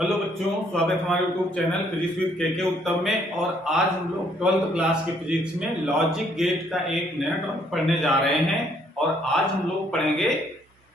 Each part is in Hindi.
हेलो बच्चों, स्वागत है हमारे यूट्यूब चैनल फिजिक्स विद के उत्तम में। और आज हम लोग 12th क्लास के फिजिक्स में लॉजिक गेट का एक नया टॉपिक पढ़ने जा रहे हैं। और आज हम लोग पढ़ेंगे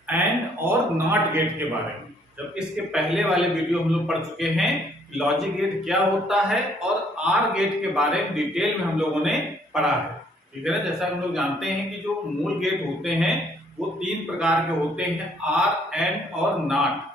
एंड और नॉट गेट के बारे में। जबकि इसके पहले वाले वीडियो हम लोग पढ़ चुके हैं लॉजिक गेट क्या होता है और आर गेट के बारे में डिटेल में हम लोगों ने पढ़ा है। ठीक है ना। जैसा हम लोग जानते हैं कि जो मूल गेट होते हैं वो 3 प्रकार के होते हैं, आर, एंड और नॉट।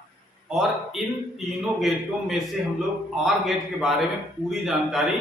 और इन तीनों गेटों में से हम लोग आर गेट के बारे में पूरी जानकारी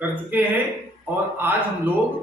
कर चुके हैं। और आज हम लोग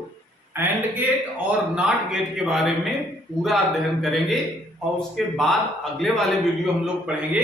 एंड गेट और नॉट गेट के बारे में पूरा अध्ययन करेंगे। और उसके बाद अगले वाले वीडियो हम लोग पढ़ेंगे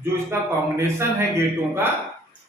जो इसका कॉम्बिनेशन है गेटों का,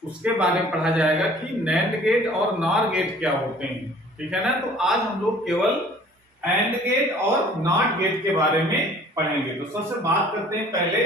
उसके बारे में पढ़ा जाएगा कि नैंड गेट और नॉर गेट क्या होते हैं। ठीक है ना। तो आज हम लोग केवल एंड गेट और नॉट गेट के बारे में पढ़ेंगे। तो सबसे बात करते हैं पहले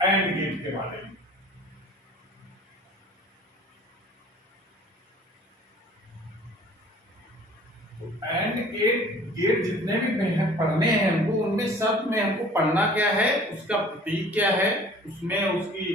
एंड गेट के बारे में। तो एंड गेट जितने भी पढ़ने हैं हमको, उनमें सब में हमको पढ़ना क्या है, उसका प्रतीक क्या है, उसमें उसकी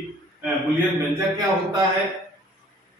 बुलियन व्यंजक क्या होता है,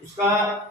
उसका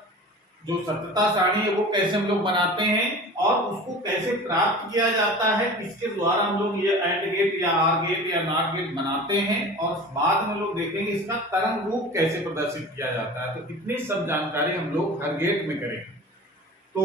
जो सत्यता सारणी है वो कैसे हम लोग बनाते हैं और उसको कैसे प्राप्त किया जाता है, किसके द्वारा हम लोग ये एंड गेट या आर गेट या नॉट गेट बनाते हैं। और बाद में लोग देखेंगे इसका तरंग रूप कैसे प्रदर्शित किया जाता है। तो इतनी सब जानकारी हम लोग हर गेट में करेंगे। तो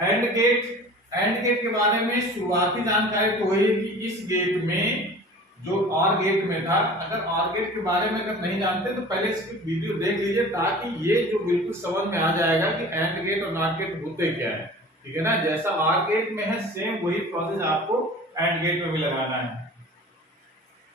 एंड गेट के बारे में शुरुआती जानकारी तो वही है कि इस गेट में जो ऑर गेट में था, अगर ऑर गेट के बारे में अगर नहीं जानते तो पहले इसकी वीडियो देख लीजिए, ताकि ये जो बिल्कुल समझ में आ जाएगा कि एंड गेट और नॉट गेट होते क्या है। ठीक है ना। जैसा ऑर गेट में है सेम वही प्रोसेस आपको एंड गेट में भी लगाना है।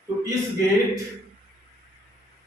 तो इस गेट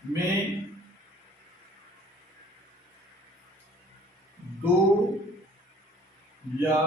में दो या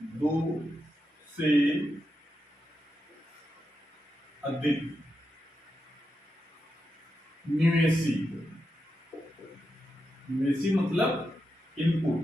दो से अधिक निवेशी मतलब इनपुट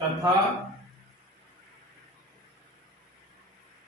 तथा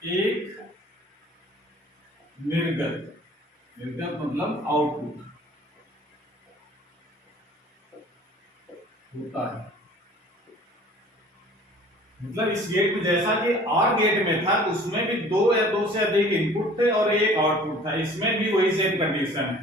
एक निर्गत मतलब आउटपुट होता है। मतलब इस गेट में जैसा कि और गेट में था उसमें भी दो या दो से अधिक इनपुट थे और एक आउटपुट था, इसमें भी वही सेम कंडीशन है।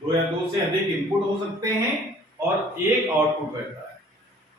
दो या दो से अधिक इनपुट हो सकते हैं और एक आउटपुट रहता है।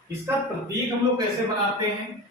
इसका प्रतीक हम लोग कैसे बनाते हैं?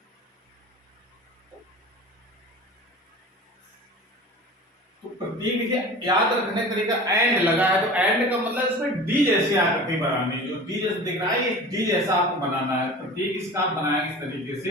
तो प्रतीक देखिए, याद रखने का तरीका एंड लगा है तो एंड का मतलब इसमें डी जैसी आकृति बनानी है। जो डी जैसे दिख रहा है ये डी जैसा आपको बनाना है। प्रतीक इसका आप बनाएंगे इस तरीके से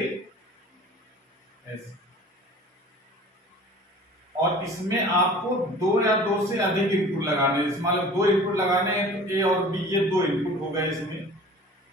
ऐसे। और इसमें आपको दो या दो से अधिक इनपुट लगाने हैं। जैसे मान लो 2 इनपुट लगाने हैं तो ए और बी, ये 2 इनपुट हो गए इसमें।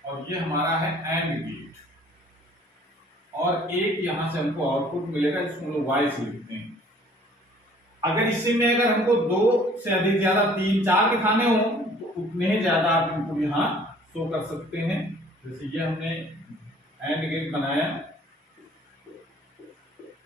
और ये हमारा है एंड गेट। और एक यहां से हमको आउटपुट मिलेगा जिसको हम लोग वाई से लिखते हैं। अगर इसी में अगर हमको 2 से अधिक ज्यादा 3, 4 दिखाने हो तो उतने ही ज्यादा आप इनको यहाँ शो कर सकते हैं। जैसे ये हमने एंड गेट बनाया।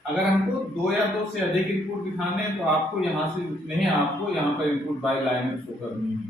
अगर हमको 2 या 2 से अधिक इनपुट दिखाने हैं तो आपको यहाँ से उतने ही आपको यहाँ पर इनपुट बाय लाइन शो करनी है,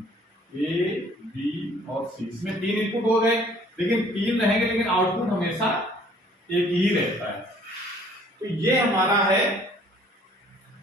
ए, बी और सी। इसमें 3 इनपुट हो गए, लेकिन 3 रहेंगे लेकिन आउटपुट हमेशा एक ही रहता है। तो ये हमारा है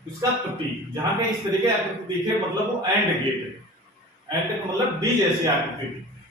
उसका प्रतीक। जहां पे इस तरीके आकृति दिखे मतलब वो एंड गेट है। एंड का मतलब डी जैसी आकृति।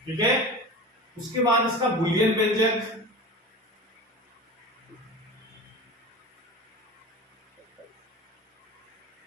ठीक है। उसके बाद इसका बुलियन व्यंजक,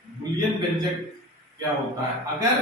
बुलियन व्यंजक क्या होता है? अगर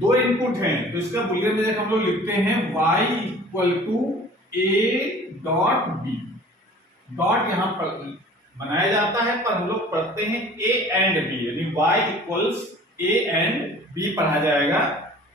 2 इनपुट हैं तो इसका बुलियन व्यंजक हम लोग लिखते हैं y equal to A dot B. Dot यहां पर बनाया जाता है पर हम लोग पढ़ते हैं ए एंड बी, यानी y equals A and B पढ़ा जाएगा।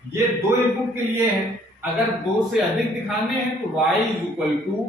ये 2 इनपुट के लिए है। अगर 2 से अधिक दिखाने हैं तो y is equal to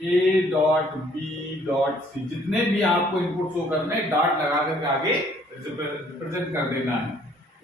A dot B dot C. जितने भी आपको इनपुट शो करने डॉट लगा करके आगे रिप्रेजेंट कर देना है।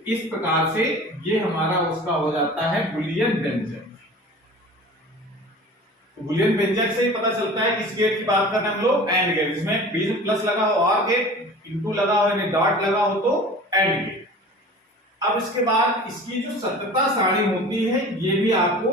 इस प्रकार से ये हमारा उसका हो जाता है बुलियन व्यंजक। तो बुलियन व्यंजक से ही पता चलता है किस गेट की बात कर रहे हैं हम लोग, एंड गेट। इसमें बीच में प्लस लगा हो और गेट, इंटू लगा हो यानी डॉट लगा हो तो एंड गेट। अब इसके बाद इसकी जो सत्यता सारणी होती है ये भी आपको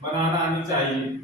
बनाना आनी चाहिए।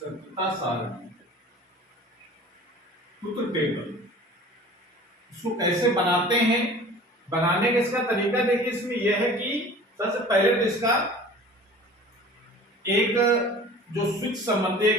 सत्यता सारणी, ट्रुथ टेबल, इसको कैसे बनाते हैं? बनाने का इसका तरीका देखिए, इसमें यह है कि सबसे पहले तो इसका एक जो स्विच संबंधी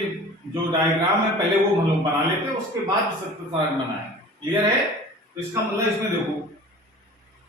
जो डायग्राम है पहले वो हम लोग बना लेते हैं, उसके बाद सत्यता सारणी बनाए। क्लियर है? तो इसका मतलब इसमें देखो,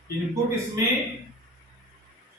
इनपुट इसमें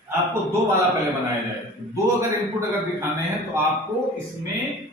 आपको 2 वाला पहले बनाया जाए। 2 अगर इनपुट अगर दिखाने हैं तो आपको इसमें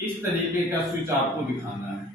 इस तरीके का स्विच आपको दिखाना है।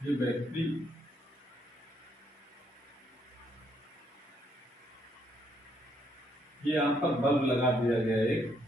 ये बैटरी, ये यहां पर बल्ब लगा दिया गया है एक,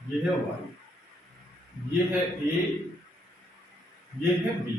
ये है वाई, ये है ए, ये है बी,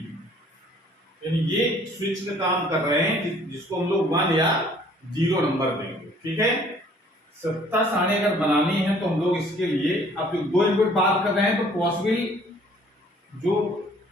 यानी ये स्विच का काम कर रहे हैं जिसको हम लोग 1 या 0 नंबर देंगे। ठीक है? सत्ता सारणी अगर बनानी है तो हम लोग इसके लिए अब जो 2 इनपुट बात कर रहे हैं तो पॉसिबल जो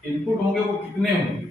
इनपुट होंगे वो कितने होंगे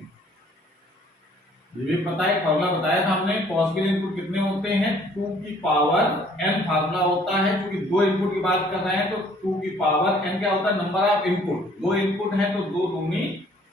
ये भी पता है, फार्मूला बताया था हमने। पॉसिबल इनपुट कितने होते हैं? 2 की पावर n फार्मूला होता है, क्योंकि 2 इनपुट की बात कर रहे हैं तो 2 की पावर n क्या होता है? Number of input. 2 इनपुट है तो 2 दूनी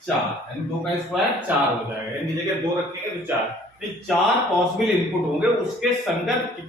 4, यानी 2 का स्क्वायर 4 हो जाएगा, इनकी जगह 2 रखेंगे तो 4। तो 4 पॉसिबल इनपुट होंगे, उसके संगत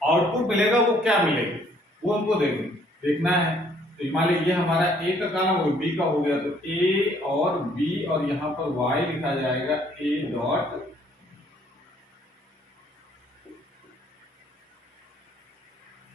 आउटपुट मिलेगा वो क्या मिलेगा वो हमको देखना है। तो मान लीजिए ये हमारा ए का कॉलम और बी का हो गया, तो ए और बी और यहां पर वाई लिखा जाएगा ए डॉट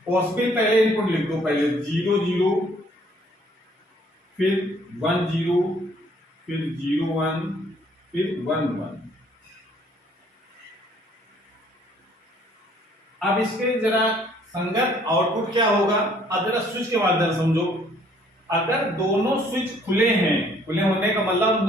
पॉसिबल। पहले इनपुट लिख दो, पहले 0 0, फिर 1 0, फिर 0 1, फिर 1 1। अब इसके जरा संगत आउटपुट क्या होगा? अब जरा स्विच के माध्यम से समझो। अगर दोनों स्विच खुले हैं, खुले होने का मतलब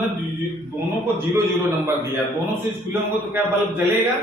दोनों को 0 0 नंबर दिया, दोनों स्विच खुले होंगे तो क्या बल्ब जलेगा?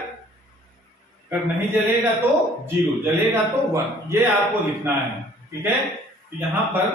अगर नहीं जलेगा तो 0, जलेगा तो 1, ये आपको लिखना है। ठीक है? तो यहां पर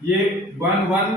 ये 1 1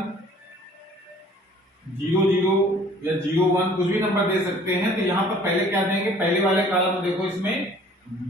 0 0 या 0 1 कुछ भी नंबर दे सकते हैं। तो यहां पर पहले क्या देंगे? पहले वाले कॉलम में देखो, इसमें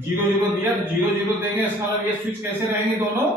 0 0 दिया तो 0 0 देंगे। इसका मतलब ये स्विच कैसे रहेंगे? दोनों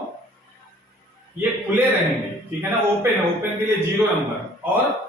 ये खुले रहेंगे। ठीक है ना? ओपन है, ओपन के लिए 0 नंबर। और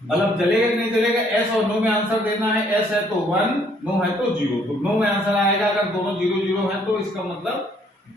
बल्ब जलेगा कि नहीं जलेगा? एस और नो में आंसर देना है। एस है तो 1, नो है तो 0। तो नो में आंसर आएगा अगर दोनों 0 0 है तो इसका मतलब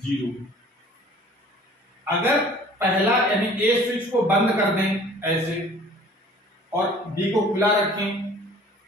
0। अगर पहला यानी ए स्विच को बंद कर दें ऐसे और बी को खुला रखें,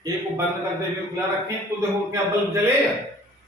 ए को बंद कर दें, खुला रखें, तो देखो क्या बल्ब जलेगा?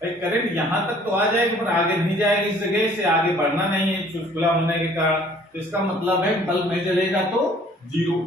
भाई करंट यहां तक तो आ जाएगी पर आगे नहीं जाएगी, इस जगह से आगे बढ़ना नहीं है स्विच खुला होने के कारण। तो इसका मतलब है बल्ब नहीं जलेगा तो 0।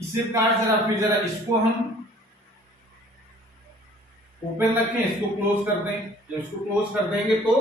इसी प्रकार जरा इसको हम ओपन रखें, इसको क्लोज कर दें। जब इसको क्लोज कर देंगे तो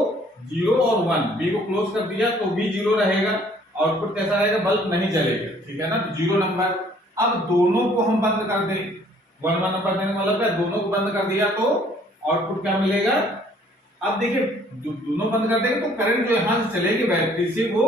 0 और 1, बी को क्लोज कर दिया तो बी 0 रहेगा, आउटपुट कैसा रहेगा? बल्ब नहीं जलेगा। ठीक है ना? तो 0 नंबर। अब दोनों को हम बंद कर दें, 1 1 नंबर देने मतलब है दोनों को बंद कर दिया तो आउटपुट क्या मिलेगा? अब देखिए जो दोनों बंद कर देंगे तो करंट जो यहां से चलेगी बैटरी से वो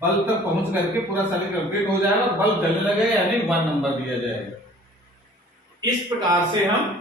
बल्ब तक पहुंच करके पूरा सर्किट कंप्लीट हो जाएगा और बल्ब जलने लगेगा, यानी 1 नंबर दिया जाएगा। इस प्रकार से हम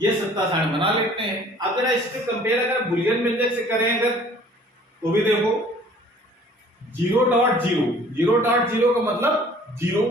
ये सत्ता सारणी बना लेते हैं। अब जरा इसके कंपेयर अगर बुलियन व्यंजक से करें अगर तो भी देखो 0.0, 0.0 का मतलब 0।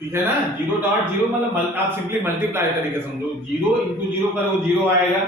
ठीक है ना? 0.0 मतलब आप सिंपली मल्टीप्लाई तरीके समझो, 0 इंटू 0 करो 0 आएगा,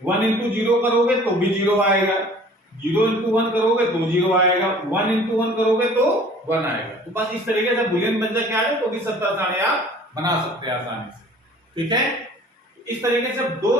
1 इंटू 0 करोगे तो भी 0 आएगा, 0 इंटू 1 करोगे तो 0 आएगा, 1 इंटू 1 करोगे तो 1 आएगा। तो बस इस तरीके से बुलियन व्यंजक क्या है तो भी सत्ता सारणी आप बना सकते हैं आसानी से। ठीक है? इस तरीके से 2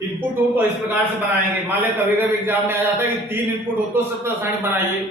इनपुट हो तो इस प्रकार से बनाएंगे। मान लें कभी कभी एग्जाम में आ जाता है कि 3 इनपुट हो तो सत्ता सारणी बनाइए,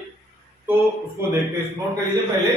तो उसको देखते हैं। नोट कर लीजिए पहले,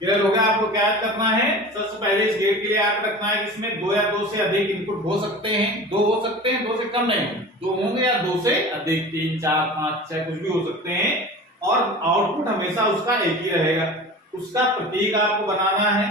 क्लियर हो गया? आपको क्या याद करना है? सबसे पहले इस गेट के लिए याद रखना है कि इसमें 2 या 2 से अधिक इनपुट हो सकते हैं, 2 हो सकते हैं, 2 से कम नहीं होंगे। दो होंगे या दो से अधिक, 3 4 5 6 कुछ भी हो सकते हैं, और आउटपुट हमेशा उसका एक ही रहेगा। उसका प्रतीक आपको बनाना है,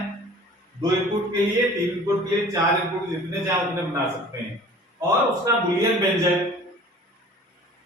2 इनपुट के लिए, 3 इनपुट के लिए, 4 इनपुट, जितने चाहे उतने बना सकते हैं। और उसका बूलियन व्यंजक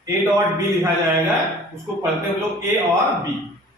ए डॉट बी लिखा जाएगा, उसको पढ़ते हैं हम लोग ए और बी,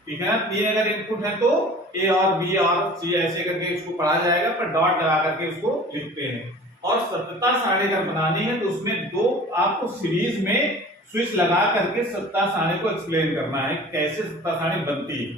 ठीक है ना। 3 अगर इनपुट है तो ए और बी और सी ऐसे करके इसको पढ़ा जाएगा, पर डॉट लगा करके उसको लिखते हैं। और सत्यता सारणी अगर बनानी है तो उसमें 2 आपको सीरीज में स्विच लगा करके सत्यता सारणी को एक्सप्लेन करना है, कैसे सत्यता सारणी बनती है,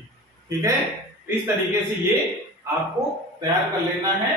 ठीक है। इस तरीके से ये आपको तैयार कर लेना है।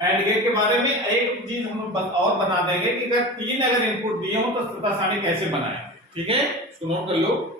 एंड गेट के बारे में एक चीज हम और बता देंगे कि अगर 3 अगर इनपुट दिए हो तो सत्यता सारणी कैसे बनाएंगे, ठीक है, इसको नोट कर लो।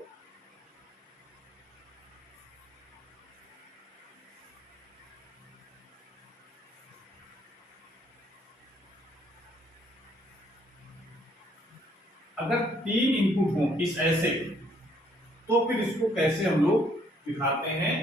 अगर 3 इनपुट हो इस ऐसे, तो फिर इसको कैसे हम लोग दिखाते हैं।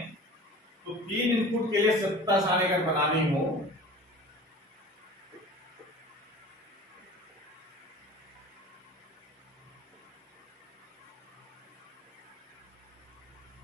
तो 3 इनपुट के लिए सत्यता सारणी अगर बनानी हो,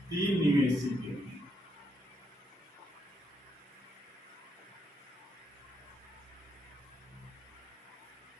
तीन निवेशी के लिए,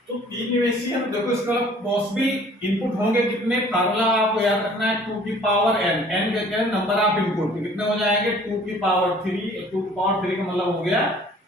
तो 3 निवेशी हम देखो, इसका पॉसिबल इनपुट होंगे कितने, फार्मूला आपको याद रखना है 2 की पावर n, n क्या है, नंबर ऑफ इनपुट, कितने हो जाएंगे 2 की पावर 3, 2 की पावर 3 का मतलब हो गया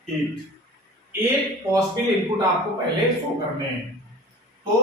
8। एक पॉसिबल इनपुट आपको पहले शो करने हैं, तो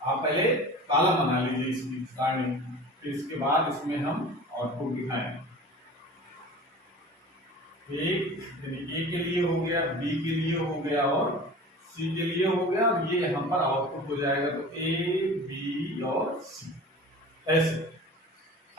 आप पहले कॉलम बना लीजिए इसकी सारणी, फिर इसके बाद इसमें हम आउटपुट दिखाएं। एक यानी ए के लिए हो गया, बी के लिए हो गया और सी के लिए हो गया, और ये यहां पर आउटपुट हो जाएगा, तो ए बी और सी ऐसे।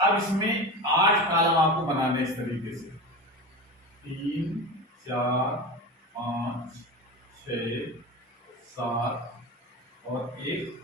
अब इसमें 8 कॉलम आपको बनाने इस तरीके से, 3 4 5 6 7 और 1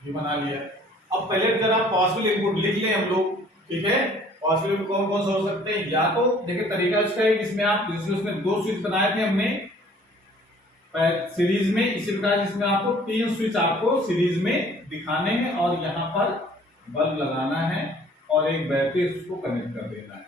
ये बना लिया। अब पहले जरा पॉसिबल इनपुट लिख लें हम लोग, ठीक है। पॉसिबल इनपुट कौन कौन से हो सकते हैं, या तो देखिए तरीका इसका है, जिसमें आप उसमें 2 स्विच बनाए थे हमने सीरीज में, इसी प्रकार जिसमें आपको 3 स्विच आपको सीरीज में दिखाने हैं, और यहाँ पर बल्ब लगाना है और एक बैटरी उसको कनेक्ट कर देना है।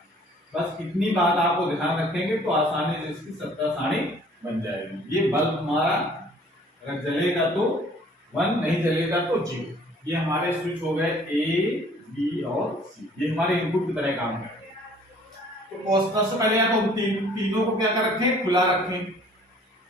बस इतनी बात आपको ध्यान रखेंगे तो आसानी से इसकी सत्यता सारणी बन जाएगी। ये बल्ब हमारा अगर जलेगा तो 1, नहीं जलेगा तो 0। ये हमारे स्विच हो गए ए बी और सी, ये हमारे इनपुट की तरह काम करेंगे। तो सबसे पहले या तो तीनों को क्या कर रखें, खुला रखें,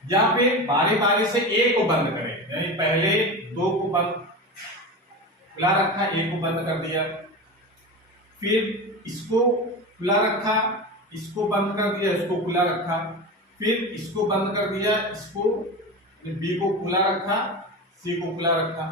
या फिर बारी बारी से ए को बंद करें, यानी पहले 2 को बंद खुला रखा, ए को बंद कर दिया, फिर इसको खुला रखा, इसको बंद कर दिया, इसको खुला रखा, फिर इसको बंद कर दिया, इसको बी को खुला रखा, सी को खुला रखा,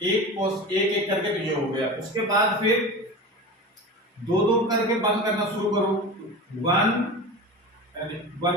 एक एक करके तो ये हो गया। उसके बाद फिर 2 करके बंद करना शुरू करो, 1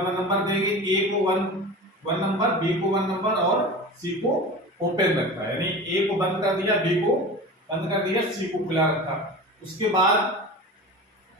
नंबर देंगे, ए को 1 नंबर, बी को 1 नंबर और सी को ओपन रखा, यानी ए को बंद कर दिया, बी को बंद कर दिया, सी को खुला रखा। उसके बाद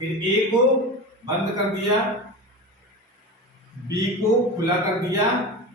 फिर ए को बंद कर दिया, बी को खुला कर दिया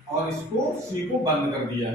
और इसको सी को बंद कर दिया।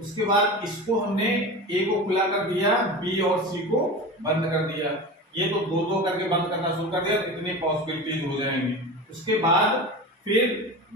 उसके बाद इसको हमने ए को खुला कर दिया, बी और सी को बंद कर दिया। ये तो 2 करके बंद करना शुरू कर दिया, इतनी पॉसिबिलिटीज हो जाएंगी। उसके बाद फिर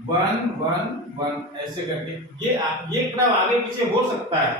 1 1 1 ऐसे करके ये क्रम आगे पीछे हो सकता है,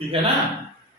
ठीक है ना,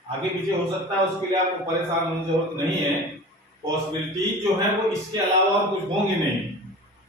आगे पीछे हो सकता है, उसके लिए आपको परेशान होने की जरूरत नहीं है। पॉसिबिलिटी जो है वो इसके अलावा और कुछ होंगी नहीं।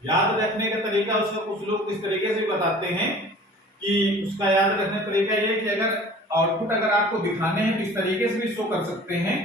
याद रखने का तरीका उसका कुछ लोग इस तरीके से बताते हैं कि उसका याद रखने का तरीका ये है कि अगर आउटपुट अगर आपको दिखाने हैं तो इस तरीके से भी शो कर सकते हैं,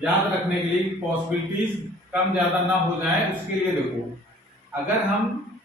याद रखने के लिए पॉसिबिलिटीज कम ज्यादा ना हो जाए उसके लिए। देखो अगर हम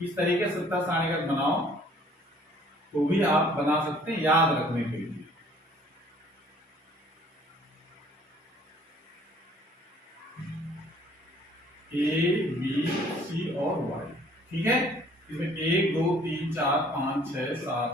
इस तरीके से सत्ता सारणी बनाओ तो भी आप बना सकते हैं, याद रखने के लिए। ए बी सी और वाई, ठीक है, इसमें 1 2 3 4 5 6 7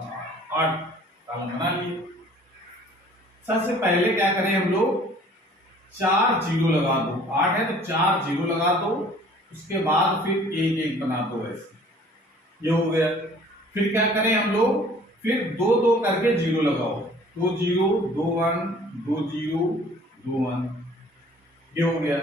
8 कॉलम बना लिए। सबसे पहले क्या करें हम लोग, 4 जीरो लगा दो, 8 है तो 4 जीरो लगा दो, उसके बाद फिर 1 1 बना दो ऐसे, ये हो गया। फिर क्या करें हम लोग, फिर दो दो करके जीरो लगाओ, 2 0 2 1 2 0 2 1, ये हो गया।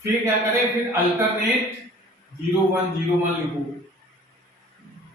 फिर क्या करें, फिर अल्टरनेट 0 1 0 1 लिखो,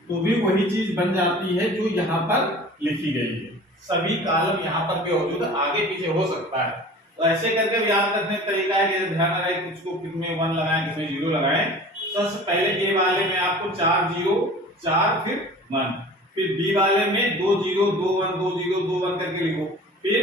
तो भी वही चीज बन जाती है जो यहाँ पर लिखी गई है। सभी कॉलम यहाँ पर भी मौजूद है, आगे पीछे हो सकता है। तो ऐसे करके भी याद रखने का तरीका है कि ध्यान लगाए किसको किसमें 1 लगाएं किसमें 0 लगाएं। सबसे पहले ए वाले में आपको 4 0 4 फिर 1, फिर बी वाले में 2 0 2 1 2 0 2 1 करके लिखो, फिर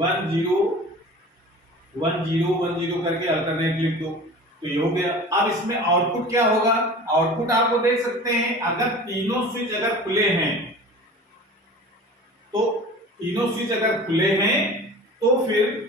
1 0 1 0 1 0 करके अल्टरनेट लिख दो। तो ये हो गया। अब इसमें आउटपुट क्या होगा, आउटपुट आपको देख सकते हैं, अगर तीनों स्विच अगर खुले हैं, तो तीनों स्विच अगर खुले हैं तो फिर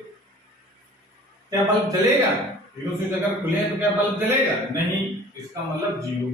क्या बल्ब जलेगा? तीनों स्विच अगर खुले हैं तो क्या बल्ब जलेगा? नहीं, इसका मतलब 0।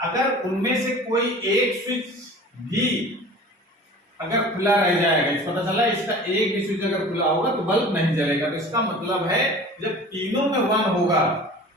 अगर उनमें से कोई एक स्विच भी अगर खुला रह जाएगा, इस पता चला इसका एक भी स्विच अगर खुला होगा तो बल्ब नहीं जलेगा। तो इसका मतलब है जब तीनों में 1 होगा,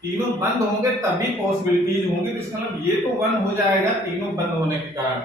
तीनों बंद होंगे तभी पॉसिबिलिटीज होंगी। तो इसका मतलब ये तो 1 हो जाएगा तीनों बंद होने के कारण,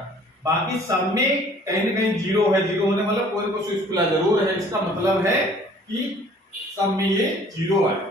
बाकी सब में कहीं ना कहीं 0 है। 0 होने मतलब कोई कोई स्विच खुला जरूर है, इसका मतलब है कि सब में ये 0 आएगा।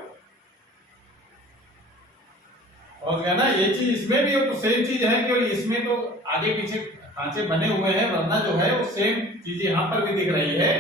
समझ गया ना? ये चीज इसमें भी तो सेम चीज है, केवल इसमें तो आगे पीछे खांचे बने हुए हैं, वरना जो है वो सेम चीज यहाँ पर भी दिख रही है।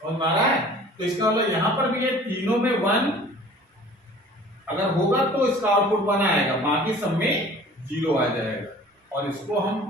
समझ में आ रहा है? तो इसका मतलब यहाँ पर भी ये तीनों में 1 अगर होगा तो इसका आउटपुट 1 आएगा, बाकी सब में 0 आ जाएगा। और इसको हम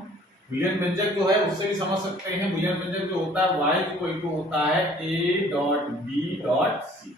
बूलियन व्यंजक जो है उससे भी समझ सकते हैं। बूलियन व्यंजक जो होता है y इक्वल टू होता है a dot b dot c।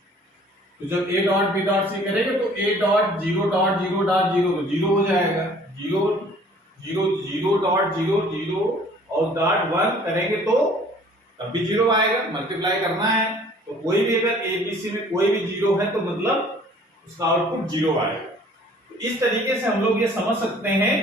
तो जब a dot b dot c करेंगे तो a डॉट 0 डॉट 0 डॉट 0 तो 0 हो जाएगा, 0 0 0 डॉट 0 0 और डॉट 1 करेंगे तो तब भी 0 आएगा, मल्टीप्लाई करना है। तो कोई भी अगर a b c में कोई भी 0 है तो मतलब उसका आउटपुट 0 आएगा। तो इस तरीके से हम लोग ये समझ सकते हैं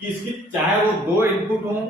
कि इसकी चाहे वो 2 इनपुट हो,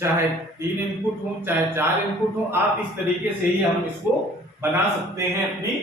चाहे 3 इनपुट हो, चाहे 4 इनपुट हो, आप इस तरीके से ही हम इसको बना सकते हैं अपनी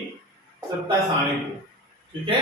सत्ता सारणी को। ठीक है,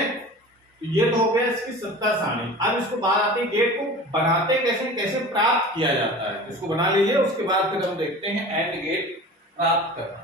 तो ये तो हो गया इसकी सत्ता सारणी। अब इसको बात आती है गेट को बनाते कैसे, कैसे प्राप्त किया जाता है। इसको बना लीजिए, उसके बाद फिर हम देखते हैं एंड गेट प्राप्त करना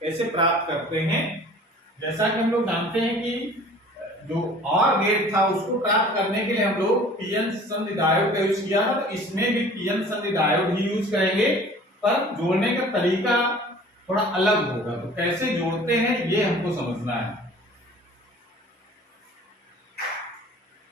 कैसे प्राप्त करते हैं। जैसा कि हम लोग जानते हैं कि जो और गेट था उसको प्राप्त करने के लिए हम लोग पीएन संधि डायोड का यूज किया था, तो इसमें भी पीएन संधि डायोड ही यूज करेंगे, पर जोड़ने का तरीका थोड़ा अलग होगा। तो कैसे जोड़ते हैं ये हमको समझना है।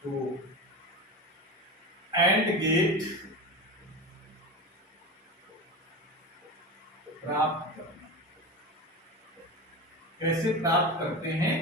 तो एंड गेट प्राप्त करना कैसे प्राप्त करते हैं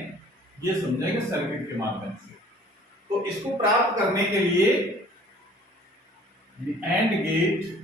ये समझेंगे सर्किट के माध्यम से। तो इसको प्राप्त करने के लिए एंड गेट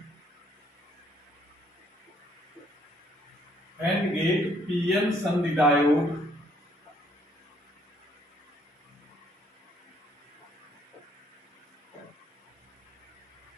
पीएन संधि डायोड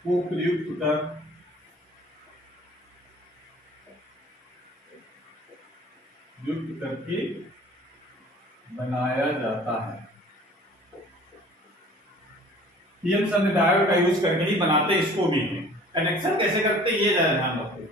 को प्रयुक्त करके बनाया जाता है। पीएन संधि डायोड का यूज करके ही बनाते इसको भी। कनेक्शन कैसे करते ये ज्यादा ध्यान रखो।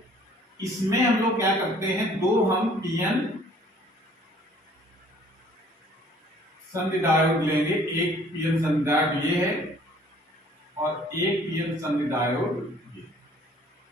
इसमें हम लोग क्या करते हैं, दो हम पीएन संधि डायोड लेंगे। एक पीएन संधि डायोड ये है और एक पीएन संधि डायोड ये।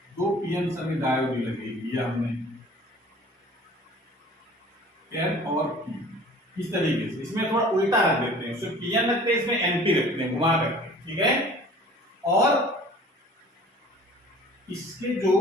दो पीएन संधि डायोड लगे, ये हमने एन और पी इस तरीके से। इसमें थोड़ा उल्टा रख देते हैं, उसमें पीएन रखते हैं, इसमें एनपी रखते हैं घुमा करके। ठीक है, और इसके जो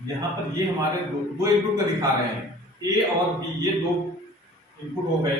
यहां पर ये हमारे दो इनपुट का दिखा रहे हैं, ए और बी, ये दो इनपुट हो गए।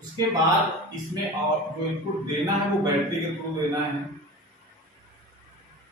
उसके बाद इसमें और जो इनपुट देना है वो बैटरी के थ्रू देना है,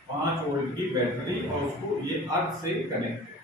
5 वोल्ट की बैटरी, और उसको ये अर्थ से कनेक्ट है।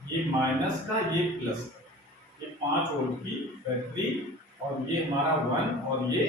ये माइनस का ये प्लस का, ये 5 वोल्ट की बैटरी और ये हमारा 1 और ये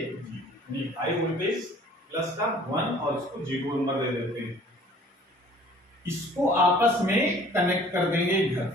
0, हाई वोल्टेज प्लस का 1 और इसको 0 नंबर दे देते हैं। इसको आपस में कनेक्ट कर देंगे इधर,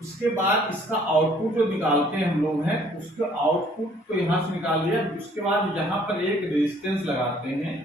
उसके बाद इसका आउटपुट जो निकालते हैं हम लोग हैं, उसका आउटपुट तो यहाँ से निकाल दिया। उसके बाद यहाँ पर एक रेजिस्टेंस लगाते हैं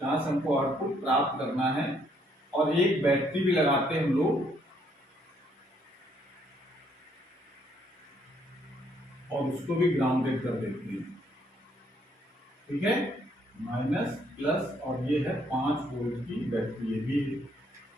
जहाँ से हमको आउटपुट प्राप्त करना है, और एक बैटरी भी लगाते हैं हम लोग, और उसको भी ग्राउंडेड कर देते हैं। ठीक है, माइनस प्लस, और ये है 5 वोल्ट की बैटरी, ये भी है।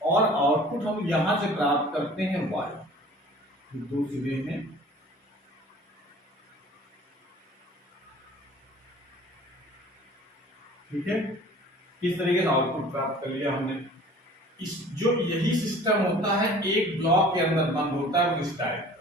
और आउटपुट हम यहां से प्राप्त करते हैं वाई, दो सिरे हैं। ठीक है, किस तरीके से आउटपुट प्राप्त कर लिया हमने। इस जो यही सिस्टम होता है एक ब्लॉक के अंदर बंद होता है, वो इस टाइप का।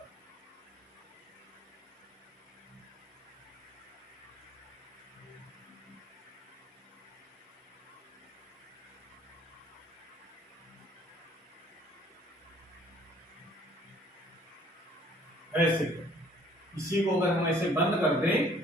ऐसे इसी को अगर हम ऐसे बंद कर दें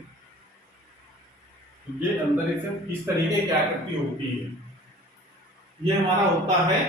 तो ये अंदर से इस तरीके की आकृति होती है। ये हमारा होता है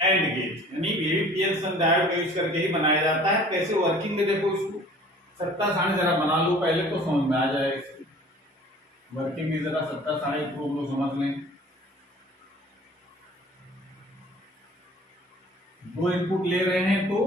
एंड गेट, यानी पीएन डायोड का यूज करके ही बनाया जाता है। कैसे वर्किंग में देखो, इसको सत्ता सारणी जरा बना लो पहले तो समझ में आ जाएगा। इसकी वर्किंग की जरा सत्ता सारणी को हम लोग समझ लें। दो इनपुट ले रहे हैं तो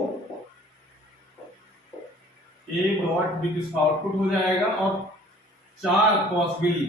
1 वॉट भी इसका आउटपुट हो जाएगा, और 4 पॉसिबल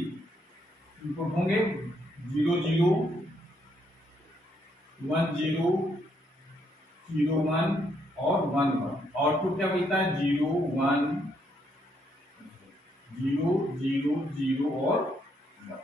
इनपुट होंगे, 0 0 1 0 0 1 और 1 1। आउटपुट क्या मिलता है, 0 1 0 0 0 और 1।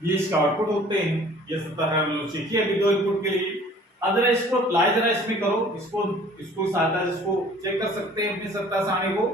ये इसका आउटपुट होते हैं। ये सत्ता हम लोग सीखिए अभी दो इनपुट के लिए। अगर इसको अप्लाई जरा इसमें करो, इसको साधा, इसको चेक कर सकते हैं अपनी सत्ता सारणी को।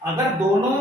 अगर दोनों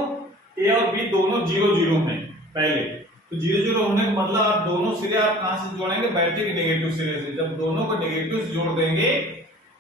ए और बी दोनों 0 0 हैं पहले, तो 0 0 होने का मतलब आप दोनों सिरे आप कहां से जोड़ेंगे, बैटरी के नेगेटिव सिरे से। जब दोनों को नेगेटिव से जोड़ देंगे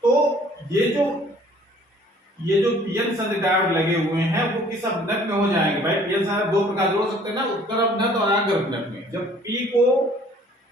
तो ये जो पीएन संधि डायोड लगे हुए हैं वो किस अपनत में हो जाएंगे। भाई पीएन संधि दो प्रकार जोड़ सकते हैं ना, उत्तर अपनत और अग्र अपनत में। जब पी को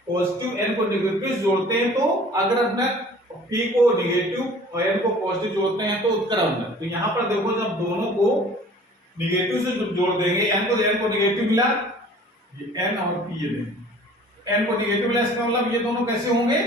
पॉजिटिव, एन को नेगेटिव जोड़ते हैं तो अग्र अपनत, पी को नेगेटिव और एन को पॉजिटिव जोड़ते हैं तो उत्तर अपनत। तो यहाँ पर देखो, जब दोनों को नेगेटिव से जोड़ देंगे, एन को नेगेटिव मिला, ये एन और पी, ये एन को नेगेटिव मिला, इसका मतलब ये दोनों कैसे होंगे,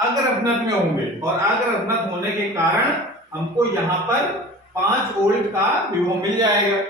अग्र अपनत में होंगे। और अग्र अपनत होने के कारण हमको यहाँ पर 5 वोल्ट का विभव मिल जाएगा।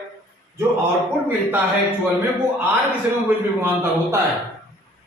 जो आउटपुट मिलता है एक्चुअल में वो आर के सिरों में विभवांतर होता है।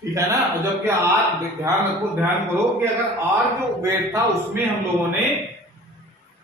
ठीक है ना, जबकि आर, ध्यान करो कि अगर आर जो गेट था उसमें हम लोगों ने,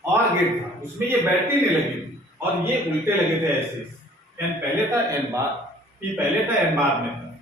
आर गेट था उसमें ये बैटरी नहीं लगी थी और ये उल्टे लगे थे ऐसे, एन पहले था एन बाद, पी पहले था एन बाद में था।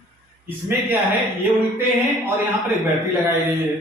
इसमें क्या है, ये उल्टे हैं और यहाँ पर एक बैटरी लगाई गई है।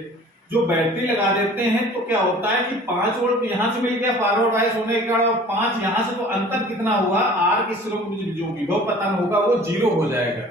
जो बैटरी लगा देते हैं तो क्या होता है कि 5 वोल्ट यहां से मिल गया फॉरवर्ड बायस होने के कारण, 5 यहां से, तो अंतर कितना हुआ, आर के सिरों में जो विभव पतन होगा वो 0 हो जाएगा।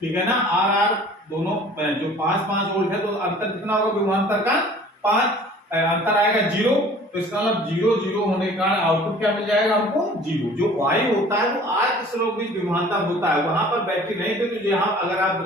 ठीक है ना, आर आर दोनों जो 5 वोल्ट है तो अंतर कितना होगा विभवांतर का, 5 अंतर आएगा 0। तो इसका मतलब 0 0 होने के कारण आउटपुट क्या मिल जाएगा हमको, 0। जो वाई होता है वो आर के सिरों के बीच विभवांतर होता है, वहां पर बैटरी नहीं थे तो यहाँ अगर आप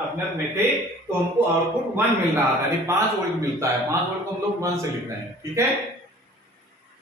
अपने में थे तो हमको आउटपुट 1 मिल रहा था, यानी 5 वोल्ट मिलता है। 5 वोल्ट को हम लोग 1 से लिख रहे हैं। ठीक है,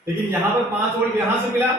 लेकिन यहाँ पर 5 वोल्ट यहां से मिला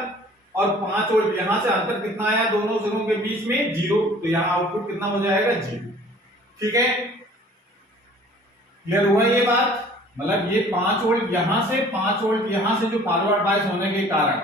और 5 वोल्ट यहां से, अंतर कितना आया दोनों सिरों के बीच में, 0। तो यहाँ आउटपुट कितना हो जाएगा, 0। ठीक है, क्लियर हुआ ये बात। मतलब ये 5 वोल्ट यहां से, 5 वोल्ट यहां से जो फॉरवर्ड बायस होने के कारण,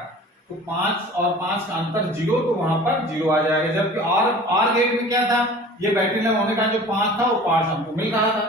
तो 5 और 5 का अंतर 0, तो वहां पर 0 आ जाएगा। जबकि और गेट में क्या था, ये बैटरी लगा होने का जो 5 था वो 5 हमको मिल रहा था।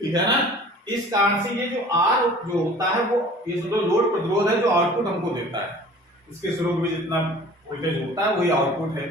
ठीक है ना, इस कारण से ये जो आर जो होता है वो ये लोड प्रतिरोध है जो आउटपुट हमको देता है, इसके स्रोत में जितना वोल्टेज होता है वही आउटपुट है।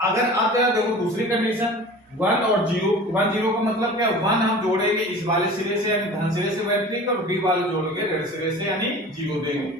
अगर आप जरा देखो दूसरी कंडीशन, 1 और 0, 1 0 का मतलब क्या, 1 हम जोड़ेंगे इस वाले सिरे से यानी धन सिरे से बैटरी का, और बी वाले जोड़ेंगे ऋण सिरे से यानी 0 देंगे।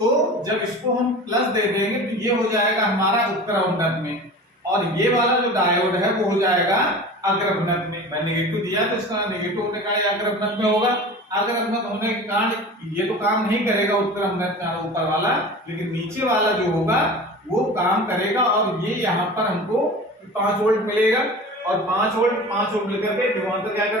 तो जब इसको हम प्लस दे देंगे तो ये हो जाएगा हमारा उत्तर अपनत में, और ये वाला जो डायोड है वो हो जाएगा अग्र अपनत में। मैं नेगेटिव दिया तो इसका नेगेटिव होने का अग्र अपनत में होगा। अग्र अपनत होने के कारण ये तो काम नहीं करेगा उत्तर अपनत का ऊपर वाला, लेकिन नीचे वाला जो होगा वो काम करेगा। और ये यहाँ पर हमको 5 वोल्ट मिलेगा, और 5 वोल्ट मिलकर के विभवांतर क्या कर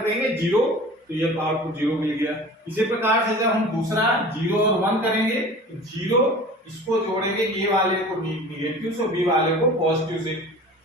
देंगे, 0। तो ये आउटपुट 0 मिल गया। इसी प्रकार से जब हम दूसरा 0 और 1 करेंगे तो 0 इसको जोड़ेंगे ए वाले को निगेटिव से, बी वाले को पॉजिटिव से,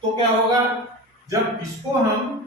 तो क्या होगा, जब इसको हम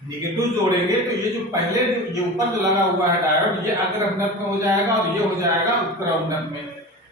निगेटिव जोड़ेंगे तो ये जो पहले ये ऊपर जो लगा हुआ है डायोड, ये अग्र अवनत में हो जाएगा और ये हो जाएगा उत्तर अवनत में।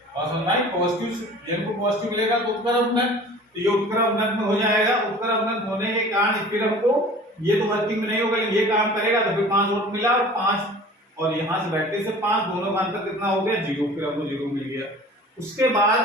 और समझाई, पॉजिटिव ये को पॉजिटिव मिलेगा तो उत्तर अवनत, तो ये उत्तर अवनत में हो जाएगा। उत्तर अवनत होने के कारण फिर हमको ये तो वर्किंग में नहीं होगा, ये काम करेगा तो फिर 5 वोल्ट मिला, और 5 और यहाँ से बैटरी से 5 दोनों का अंतर कितना हो गया, 0, फिर हमको 0 मिल गया। उसके बाद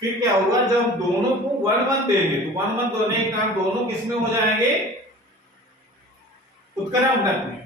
फिर क्या होगा, जब हम दोनों को 1-1 देंगे तो 1-1 दोनों के कारण दोनों किसमें हो जाएंगे, उत्तर अवनत में।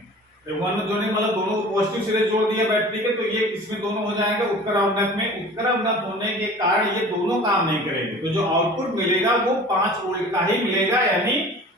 वन जोड़ने मतलब दोनों को पॉजिटिव सिरे जोड़ दिया बैटरी के, तो ये इसमें दोनों हो जाएंगे उत्तर अवनत में। उत्तर अवनत होने के कारण ये दोनों काम नहीं करेंगे, तो जो आउटपुट मिलेगा वो 5 वोल्ट का ही मिलेगा, यानी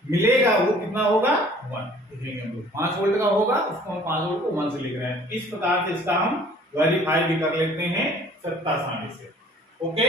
मिलेगा वो कितना होगा, 1। देखेंगे हम लोग 5 वोल्ट का होगा, उसको हम 5 वोल्ट को 1 से लिख रहे हैं। इस प्रकार से इसका हम वेरीफाई भी कर लेते हैं सत्ता सारणी से। ओके,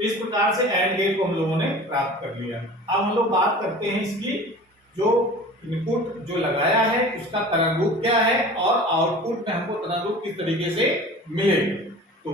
इस प्रकार से एंड गेट को हम लोगों ने प्राप्त कर लिया। अब हम लोग बात करते हैं इसकी जो इनपुट जो लगाया है उसका तरंग रूप क्या है, और आउटपुट में हमको तरंग रूप किस तरीके से मिलेगा। तो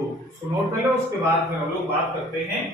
नोट कर लो, उसके बाद फिर हम लोग बात करते हैं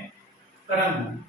तरंग रूप।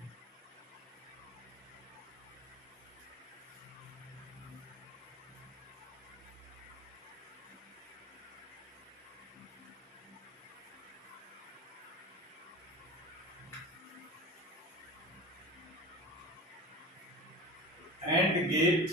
एंड गेट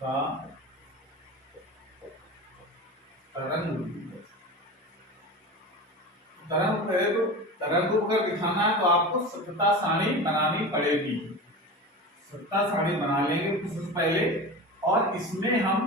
का तरंग रूप, तरंग कहे तो तरंग रूप अगर दिखाना है तो आपको सत्ता सारणी बनानी पड़ेगी। सत्ता सारणी बना लेंगे सबसे पहले, और इसमें हम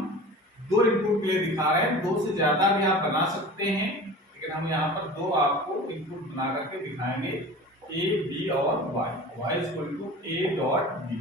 2 इनपुट के लिए दिखा रहे हैं, 2 से ज्यादा भी आप बना सकते हैं, लेकिन हम यहाँ पर 2 आपको इनपुट बना करके दिखाएंगे, ए बी और Y. Y equal to A dot B,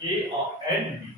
A and B.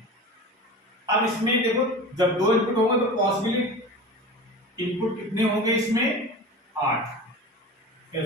अब इसमें देखो जब 2 इनपुट होंगे तो पॉसिबिलिटी इनपुट कितने होंगे इसमें, 8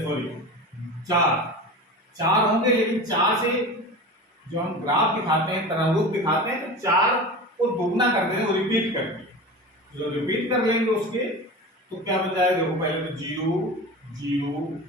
सॉरी 4 होंगे, लेकिन 4 से जो हम ग्राफ दिखाते हैं, तरंग रूप दिखाते हैं, तो 4 को दोगुना कर देंगे, वो रिपीट करके जो रिपीट कर लेंगे उसके, तो क्या बन जाएगा, देखो पहले तो 0 0,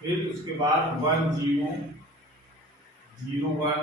फिर उसके बाद 1 0 0 1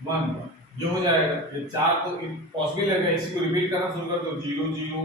1 1, जो हो जाएगा। ये 4 तो पॉसिबल है, इसी को रिपीट करना शुरू कर दो, 0 0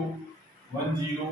1 0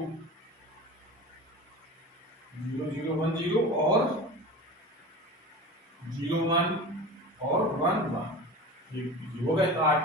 0 0 1 0 और 0 1 और 1 1, ये हो गए 8।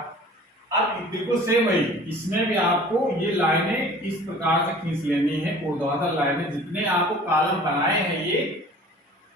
अब बिल्कुल सेम वही, इसमें भी आपको ये लाइनें इस प्रकार से खींच लेनी है, ऊर्ध्वाधर लाइनें, जितने आपको कॉलम बनाए हैं, ये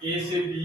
ए से बी,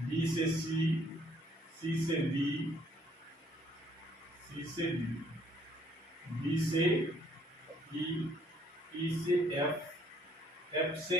बी से सी, सी से डी, सी से डी, बी से ई, ई से एफ, एफ से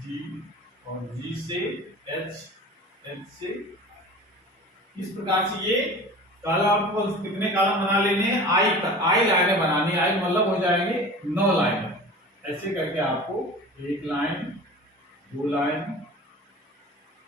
जी, और जी से एच, एच से। इस प्रकार से ये कॉलम आपको कितने कॉलम बना लेने हैं, आई लाइनें बनानी है, आई मतलब हो जाएंगे 9 लाइन। ऐसे करके आपको 1 लाइन, 2 लाइन,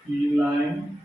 3 लाइन,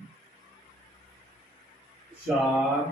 4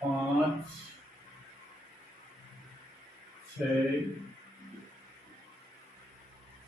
5 6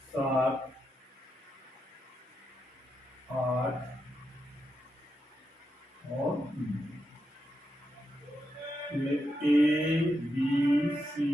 7 8 और ये A B C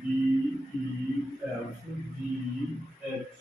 D E F G H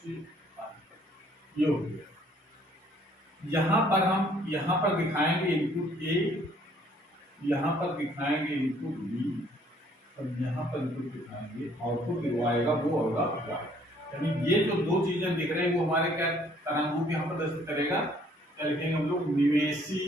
I, ये हो गया। यहाँ पर हम यहाँ पर दिखाएंगे इनपुट ए, यहाँ पर दिखाएंगे इनपुट बी, और यहाँ पर इनपुट दिखाएंगे, आउटपुट जो आएगा वो होगा वाई। यानी ये जो 2 चीजें दिख रहे हैं वो हमारे क्या तरंग रूप यहाँ पर दर्शित करेगा। क्या लिखेंगे हम लोग, निवेशी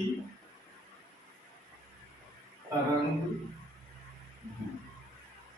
तरंग,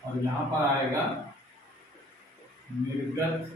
और यहाँ पर आएगा निर्गत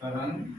तरंग।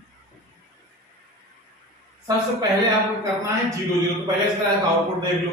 सबसे पहले आपको करना है 0 0, तो पहले इस तरह का आउटपुट देख लो।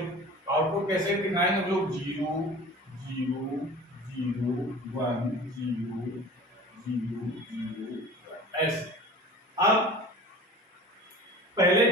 आउटपुट कैसे दिखाएंगे हम लोग, 0 0 0 1 0 0 0 ऐसे। अब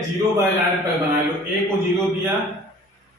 जीरो वाले लाइन पर बना लो। ए को जीरो दिया,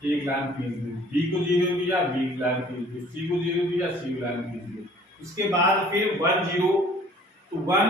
एक लाइन खींच दी, बी को जीरो दिया, बी की लाइन खींच दी, सी को जीरो दिया, सी की लाइन खींच दी। उसके बाद फिर 1 0, तो 1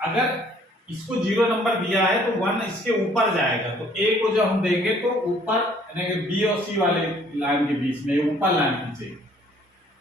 अगर इसको 0 नंबर दिया है तो 1 इसके ऊपर जाएगा, तो ए को जब हम देंगे तो ऊपर यानी कि बी और सी वाले लाइन के बीच में ऊपर लाइन खींचे,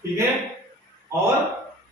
ठीक है। और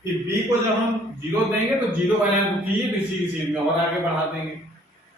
फिर बी को जब हम 0 देंगे तो 0 वाले लाइन को खींचे, तो सी सीट में और आगे बढ़ा देंगे,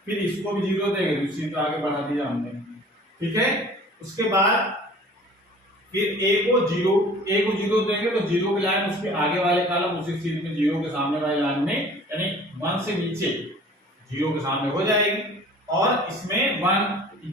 फिर इसको भी 0 देंगे तो सी तो आगे बढ़ा दिया हमने, ठीक है। उसके बाद फिर ए को 0 देंगे तो 0 की लाइन उसके आगे वाले कॉलम उसी सीट में 0 के सामने वाले लाइन में यानी 1 से नीचे 0 के सामने हो जाएगी। और इसमें 1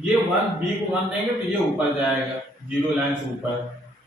ये 1 बी को 1 देंगे तो ये ऊपर जाएगा 0 लाइन से ऊपर।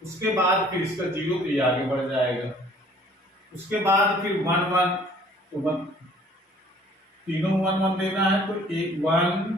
उसके बाद फिर इसका 0 तो ये आगे बढ़ जाएगा। उसके बाद फिर 1 1 तो 1 तीनों 1 1 देना है तो एक 1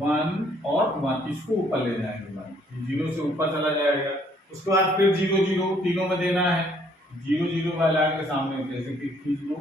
1 और 1 इसको ऊपर ले जाएंगे, 1 0 से ऊपर चला जाएगा। उसके बाद फिर 0 0 तीनों में देना है, 0 0 वाले लाइन के सामने जैसे कि खींच लो।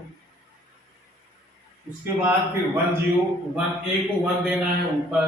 उसके बाद फिर 1 0 1 ए को 1 देना है ऊपर,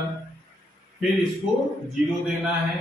फिर इसको 0 देना है,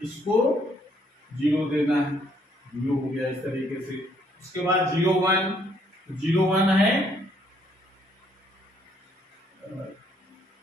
इसको 0 देना है, 0 हो गया इस तरीके से। उसके बाद 0 1 है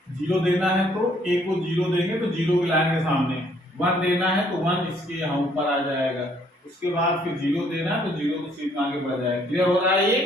0 देना है तो ए को 0 देंगे तो 0 की लाइन के सामने 1 देना है तो 1 इसके यहाँ ऊपर आ जाएगा। उसके बाद फिर 0 देना है तो 0 को सीट में आगे बढ़ जाएगा। क्लियर हो रहा है ये?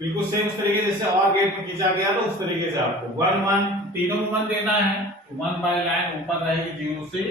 बिल्कुल सेम उस तरीके जैसे और गेट में खींचा गया तो उस तरीके से आपको 1 1 तीनों में 1 देना है तो 1 बाय लाइन ऊपर रहेगी 0 से।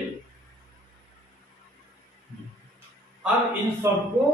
अब इन सबको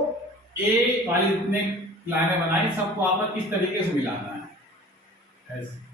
ए वाली जितने लाइनें बनाई सबको आपस किस तरीके से मिलाना है, ऐसे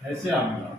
ऐसे आप मिलाओ,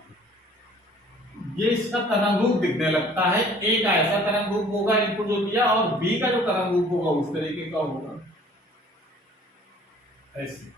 ये इसका तरंग रूप दिखने लगता है। ए का ऐसा तरंग रूप होगा इनपुट जो दिया, और बी का जो तरंग रूप होगा उस तरीके का होगा ऐसे,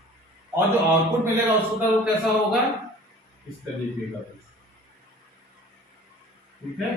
और जो आउटपुट मिलेगा उसका रूप कैसा होगा इस तरीके का, ठीक है।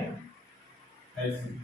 ऐसे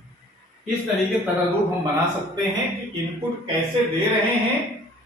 इस तरीके तरंग रूप हम बना सकते हैं कि इनपुट कैसे दे रहे हैं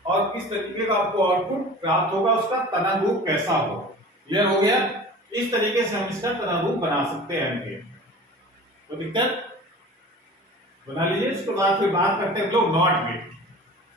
और किस तरीके का आपको आउटपुट प्राप्त होगा, उसका तरंग रूप कैसा होगा। क्लियर हो गया? इस तरीके से हम इसका तरंग रूप बना सकते हैं। तो दिक्कत बना लीजिए। इसके बाद फिर बात करते हैं लोग नॉट गेट।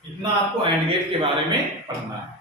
इतना आपको एंड गेट के बारे में पढ़ना है।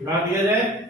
बता दिया जाए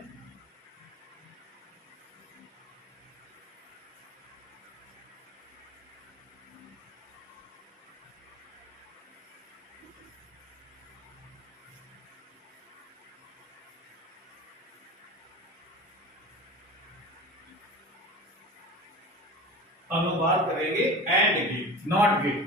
हम लोग बात करेंगे and gate, not gate.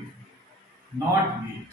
Not gate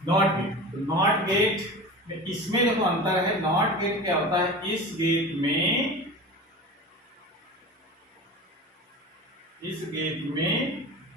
not gate तो नॉट गेट में इसमें देखो अंतर है। नॉट गेट क्या होता है, इस गेट में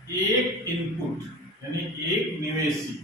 एक इनपुट यानी एक निवेशी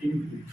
इनपुट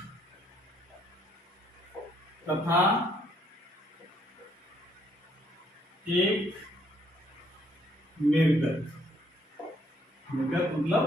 तथा एक निर्गत मतलब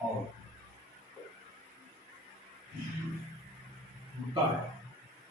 और होता है।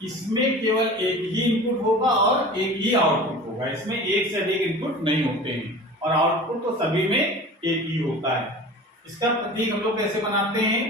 इसमें केवल एक ही इनपुट होगा और एक ही आउटपुट होगा। इसमें एक से अधिक इनपुट नहीं होते हैं और आउटपुट तो सभी में एक ही होता है। इसका प्रतीक हम लोग कैसे बनाते हैं,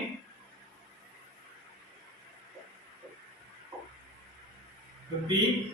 प्रतीक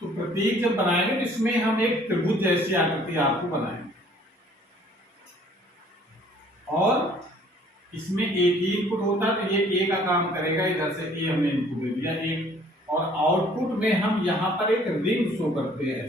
तो प्रतीक जब बनाएंगे तो इसमें हम एक त्रिभुज जैसी आकृति आपको बनाएंगे और इसमें एक ही इनपुट होता है तो ये ए का काम करेगा। इधर से ए हमने इनपुट दे दिया एक, और आउटपुट में हम यहाँ पर एक रिंग शो करते हैं।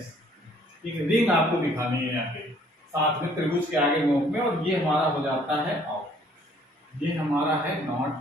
एक रिंग आपको दिखानी है यहाँ पे साथ में त्रिभुज के आगे नोक में, और ये हमारा हो जाता है आउटपुट। ये हमारा है नॉट।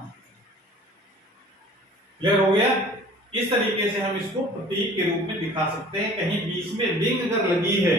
क्लियर हो गया? इस तरीके से हम इसको प्रतीक के रूप में दिखा सकते हैं। कहीं बीच में रिंग अगर लगी है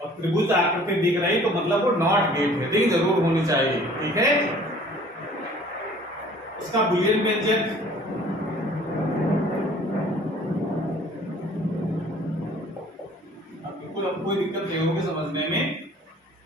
और त्रिभुज आकृति दिख रही तो मतलब वो नॉट गेट है, रिंग जरूर होनी चाहिए, ठीक है। इसका बुलियन व्यंजक अब बिल्कुल कोई दिक्कत नहीं होगी समझने में।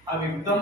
अब एकदम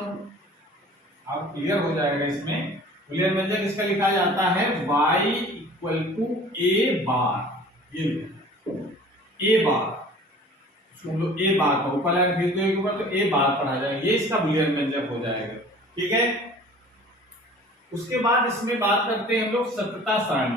अब क्लियर हो जाएगा। इसमें बुलियन व्यंजक इसका लिखा जाता है y इक्वल टू ए बार। ये ए बार, ए बार का ऊपर लाइन खींच दो एक ऊपर, तो ए बार पढ़ा जाएगा, ये इसका बुलियन व्यंजक हो जाएगा। ठीक है, उसके बाद इसमें बात करते हैं हम लोग सत्यता सारणी।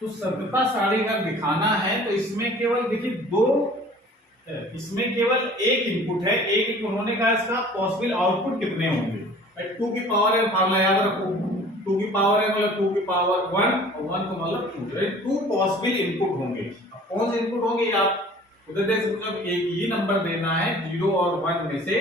तो सत्यता सारणी अगर दिखाना है तो इसमें केवल देखिए इसमें केवल एक इनपुट है। एक इनपुट होने का इसका पॉसिबल आउटपुट कितने होंगे। 2 की पावर है, फार्मूला याद रखो, 2 की पावर है मतलब 2 की पावर 1 और 1 को मतलब 2 पॉसिबल इनपुट होंगे। कौन से इनपुट होंगे आप उधर देख सकते हो। एक ही नंबर देना है 0 और 1 में से,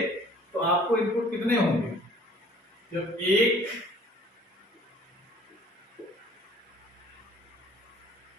तो आपको इनपुट कितने होंगे। जब एक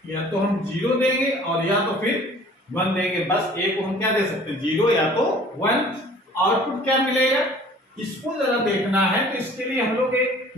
या तो हम 0 देंगे और या तो फिर 1 देंगे, बस एक को हम क्या दे सकते हैं 0 या तो 1। आउटपुट क्या मिलेगा इसको जरा देखना है, तो इसके लिए हम लोग एक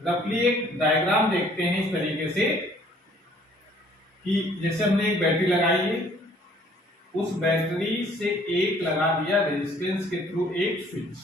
रफली एक डायग्राम देखते हैं इस तरीके से कि जैसे हमने एक बैटरी लगाई है, उस बैटरी से एक लगा दिया रेजिस्टेंस के थ्रू एक स्विच,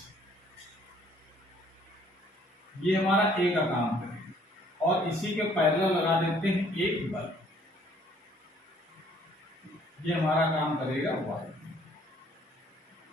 ये हमारा ए का काम करेगा, और इसी के पैरेलल लगा देते हैं एक बल्ब, ये हमारा काम करेगा वाई।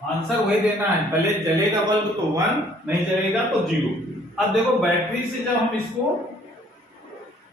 आंसर वही देना है, भले जलेगा बल्ब तो 1, नहीं जलेगा तो 0। अब देखो बैटरी से जब हम इसको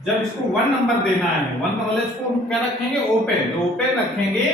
1 नंबर देना है, 1 का मतलब इसको हम क्या रखेंगे ओपन, तो ओपन रखेंगे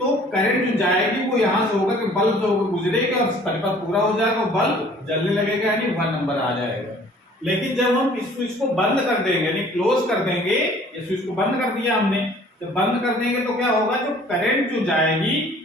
तो करंट जो जाएगी वो यहां से होगा कि बल्ब जो गुजरेगा और परिपथ पूरा हो जाएगा, बल्ब जलने लगेगा, यानी 1 नंबर आ जाएगा। लेकिन जब हम इस स्विच को बंद कर देंगे यानी क्लोज कर देंगे, ये स्विच को बंद कर दिया हमने, जब बंद कर देंगे तो क्या होगा, जो करंट जो जाएगी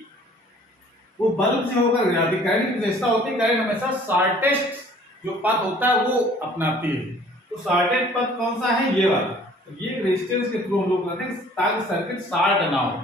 वो बल्ब से होकर जाती। करंट की विशेषता होती है, करंट हमेशा शॉर्टेस्ट जो पथ होता है वो अपनाती है। तो शॉर्टेस्ट पथ कौन सा है, ये वाला, तो ये रेजिस्टेंस के थ्रू हम लोग करते हैं ताकि सर्किट शॉर्ट ना हो।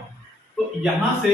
तो यहां से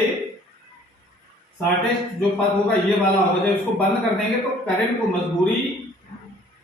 शॉर्टेस्ट जो पथ होगा ये वाला होगा। जब इसको बंद कर देंगे तो करंट को मजबूरी,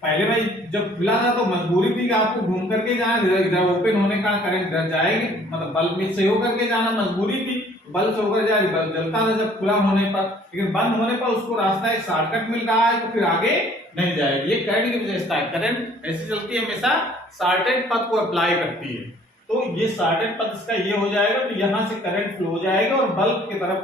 पहले भाई जब खुला था तो मजबूरी थी कि आपको घूम करके जाना, इधर ओपन होने का करंट इधर जाएगी, मतलब बल्ब में से होकर के जाना मजबूरी थी, बल्ब से होकर जाए, बल्ब जलता था जब खुला होने पर, लेकिन बंद होने पर उसको रास्ता एक शॉर्टकट मिल रहा है तो फिर आगे नहीं जाएगी। ये करंट की विशेषता है, करंट ऐसी चलती है हमेशा शॉर्टेड पथ को अप्लाई करती है। तो ये शॉर्टेड पथ इसका ये हो जाएगा, तो यहां से करंट फ्लो हो जाएगा और बल्ब की तरफ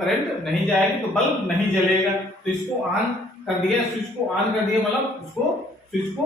करंट नहीं जाएगी, तो बल्ब नहीं जलेगा। तो इसको ऑन कर दिया, स्विच को ऑन कर दिया, मतलब उसको स्विच को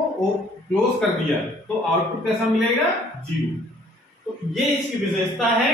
क्लोज कर दिया, तो आउटपुट कैसा मिलेगा 0। तो ये इसकी विशेषता है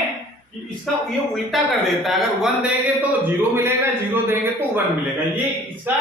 कि इसका ये उल्टा कर देता है, अगर 1 देंगे तो 0 मिलेगा, 0 देंगे तो 1 मिलेगा, ये इसका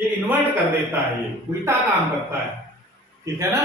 ये इन्वर्ट कर देता है, ये उल्टा काम करता है। ठीक है ना,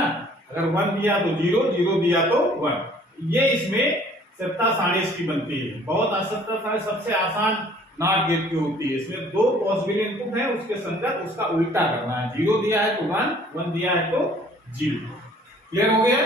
अगर 1 दिया तो 0, 0 दिया तो 1। ये इसमें सत्ता सारणी इसकी बनती है। बहुत असत्ता सारणी सबसे आसान नॉट गेट की होती है। इसमें 2 पॉसिबल इनपुट है, उसके संगत उसका उल्टा करना है, 0 दिया है तो 1, 1 दिया है तो 0। क्लियर हो गया।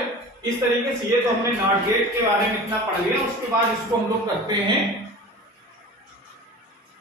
इस तरीके से ये तो हमने नॉट गेट के बारे में इतना पढ़ लिया। उसके बाद इसको हम लोग करते हैं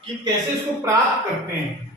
कि कैसे इसको प्राप्त करते हैं,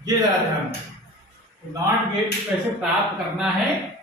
ये जरा ध्यान दें। नॉट गेट कैसे प्राप्त करना है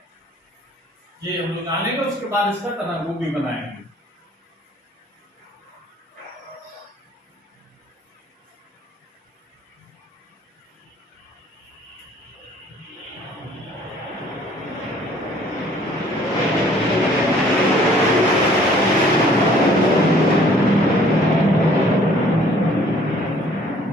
ये हम लोग जानेंगे, उसके बाद इसका तरंग भी बनाएंगे।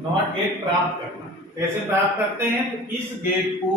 नॉट गेट प्राप्त करना कैसे प्राप्त करते हैं, तो इस गेट को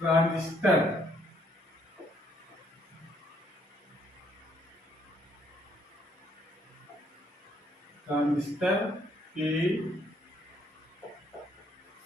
ट्रांजिस्टर के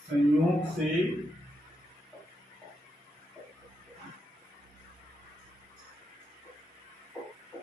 संयोग से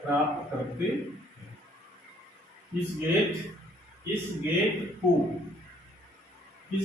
प्राप्त करते। इस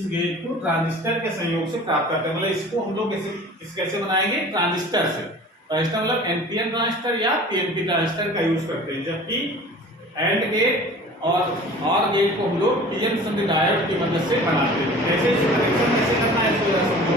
गेट को ट्रांजिस्टर के संयोग से प्राप्त करते हैं। मतलब इसको हम लोग कैसे बनाएंगे, ट्रांजिस्टर से। ट्रांजिस्टर मतलब एनपीएन ट्रांजिस्टर या पीएनपी ट्रांजिस्टर का यूज करते हैं, जबकि एंड गेट और गेट को हम लोग पीएन संधि डायोड की मदद से बनाते हैं। कैसे कनेक्शन कैसे करना है इसको समझो।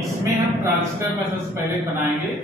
इसमें हम ट्रांजिस्टर में सबसे पहले बनाएंगे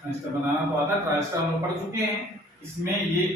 ट्रांजिस्टर बनाना तो आता है, ट्रांजिस्टर हम लोग पढ़ चुके हैं। इसमें ये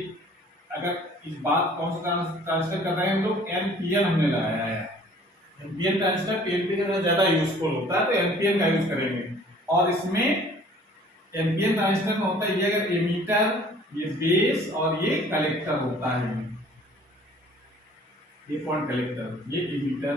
अगर इस बात कौन सा ट्रांजिस्टर कर रहे हैं हम लोग, एनपीएन हमने लगाया है। एनपीएन ट्रांजिस्टर पीएनपी से ज्यादा यूजफुल होता है, तो एनपीएन का यूज करेंगे। और इसमें एनपीएन ट्रांजिस्टर में होता है ये, अगर एमीटर, ये बेस और ये कलेक्टर होता है, ये पॉइंट कलेक्टर, ये एमीटर।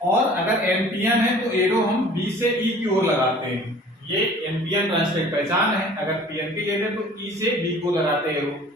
और अगर एनपीएन है तो एरो हम बी से ई की ओर लगाते हैं, ये एनपीएन ट्रांजिस्टर की पहचान है। अगर पीएनपी ले लें तो ई से बी को लगाते हैं।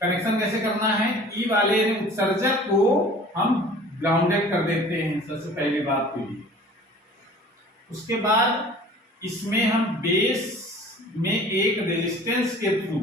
कनेक्शन कैसे करना है, ई वाले उत्सर्जक को हम ग्राउंडेड कर देते हैं सबसे पहली बात तो ये। उसके बाद इसमें हम बेस में एक रेजिस्टेंस के थ्रू,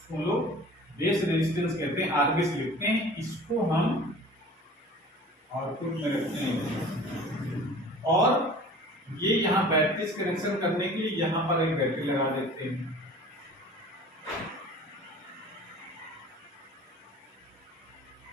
सुनो बेस रेजिस्टेंस कहते हैं, आरबीएस लिखते हैं, इसको हम आउटपुट में रखते हैं। और ये यहाँ बैटरी से कनेक्शन करने के लिए यहाँ पर एक बैटरी लगा देते हैं।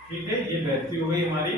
ठीक है, ये बैटरी हो गई हमारी।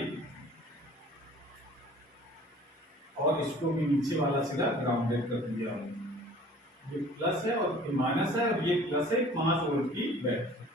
और इसको भी नीचे वाला सिरा ग्राउंडेड कर दिया हमने। ये प्लस है और ये माइनस है, और ये प्लस है 5 वोल्ट की बैटरी,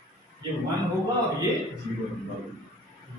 ये 1 होगा और ये 0 होगा।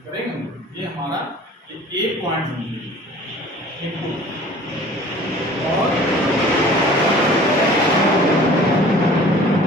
करेंगे हम, ये हमारा ये एक पॉइंट इनपुट। और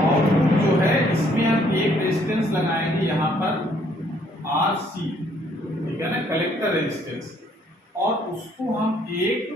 आउटपुट जो है इसमें हम एक रेजिस्टेंस लगाएंगे यहाँ पर आरसी, ठीक है ना, कलेक्टर रेजिस्टेंस। और उसको हम एक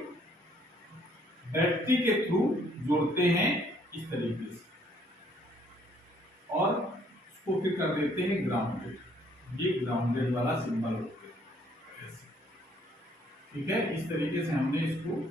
बैटरी के थ्रू जोड़ते हैं इस तरीके से, और उसको फिर कर देते हैं ग्राउंडेड। ये ग्राउंडेड वाला सिंबल होता है, ठीक है। इस तरीके से हमने इसको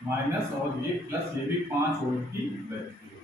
माइनस और ये प्लस, ये भी 5 वोल्ट की बैटरी होती है।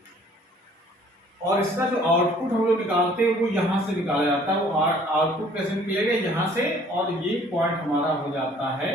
और इसका जो आउटपुट हम लोग निकालते हैं वो यहां से निकाला जाता है। वो आउटपुट कैसे निकलेगा, यहां से, और ये पॉइंट हमारा हो जाता है।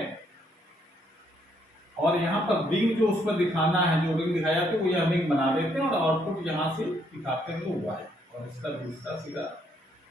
और यहाँ पर रिंग जो उस पर दिखाना है, जो रिंग दिखाया जाता है वो यह रिंग बना देते हैं, और आउटपुट यहाँ से दिखाते हैं वो वाई। और इसका दूसरा सीधा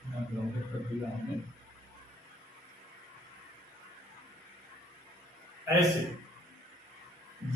ग्राउंडेड कर दिया हमने ऐसे।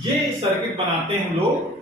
ये सर्किट बनाते हैं हम लोग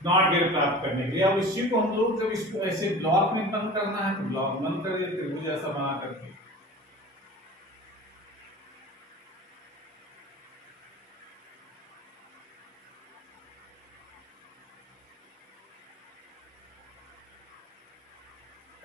नॉट गेट प्राप्त करने के लिए। अब इसी को हम लोग जब इसको ऐसे ब्लॉक में बंद करना है तो ब्लॉक बंद कर देते हैं, जैसा बना करके।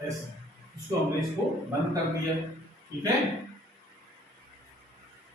ऐसे इसको हमने इसको बंद कर दिया, ठीक है।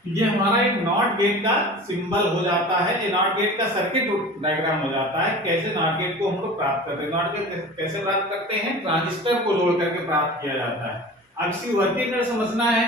ये हमारा एक नॉट गेट का सिंबल हो जाता है, ये नॉट गेट का सर्किट डायग्राम हो जाता है। कैसे नॉट गेट को हम लोग प्राप्त करते हैं, नॉट गेट कैसे प्राप्त करते हैं, ट्रांजिस्टर को जोड़ करके प्राप्त किया जाता है। अब इसकी वर्किंग अगर समझना है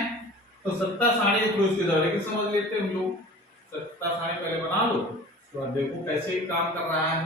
तो सत्ता सारणी के थ्रू इसकी वर्किंग समझ लेते हैं हम लोग। सत्ता सारणी पहले बना लो, उसके बाद देखो कैसे काम कर रहा है।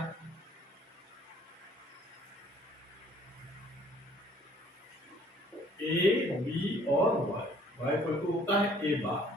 ए बी और वाई, वाई इक्वल टू होता है ए बार,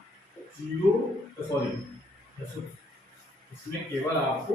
0 सॉरी, इसमें केवल आपको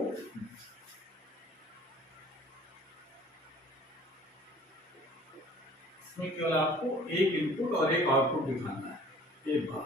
एक इनपुट और एक आउटपुट दिखाना है। एक बार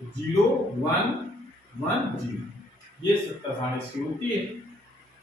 0 1 1 0, ये सत्ता सारणी इसकी होती है।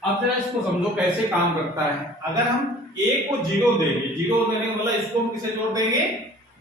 अब जरा इसको समझो कैसे काम करता है। अगर हम a को 0 देंगे, 0 देने का मतलब इसको हम किसे जोड़ देंगे,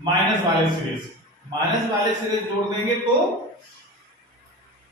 माइनस वाले सिरे से। माइनस वाले सिरे जोड़ देंगे तो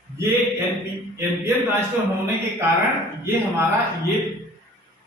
ये एनपीएन ट्रांजिस्टर होने के कारण ये हमारा ये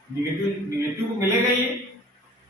निगेटिव को मिलेगा, ये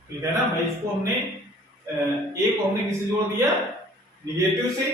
ठीक है ना भाई। इसको हमने ए को हमने किसे जोड़ दिया, निगेटिव से,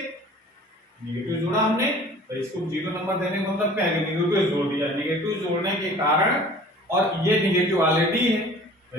निगेटिव जोड़ा हमने, तो इसको 0 नंबर देने का मतलब क्या है, निगेटिव जोड़ दिया। निगेटिव जोड़ने के कारण, और ये निगेटिव ऑलरेडी है,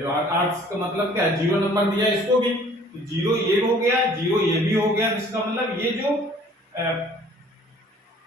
आर्ट्स का मतलब क्या है, 0 नंबर दिया इसको भी, तो 0 ये हो गया, 0 ये भी हो गया। इसका मतलब ये जो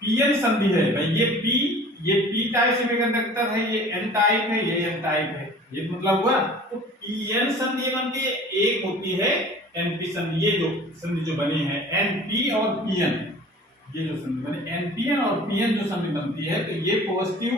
पीएन संधि है भाई, ये पी ये पी टाइप सेमीकंडक्टर है, ये एन टाइप है, ये एन टाइप है, ये मतलब हुआ। तो पीएन संधि बनती है, एक होती है एनपी संधि। ये जो संधि जो बनी है एनपी और पीएन, ये जो संधि बनी एनपीएन और पीएन जो संधि बनती है, तो ये पॉजिटिव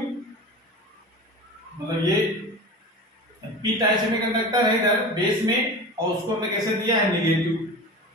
मतलब ये पी टाइप सेमीकंडक्टर है इधर बेस में, और उसको हमने कैसे दिया है नेगेटिव,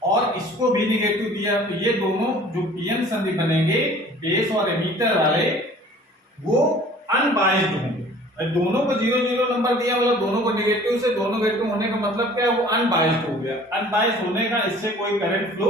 और इसको भी नेगेटिव दिया। तो ये दोनों जो पीएन संधि बनेंगे बेस और एमीटर वाले, वो अनबाइज्ड होंगे। दोनों को 0 0 नंबर दिया मतलब दोनों को नेगेटिव से, दोनों नेगेटिव होने का मतलब क्या है, वो अनबाइज्ड हो गया। अनबाइज्ड होने का इससे कोई करंट फ्लो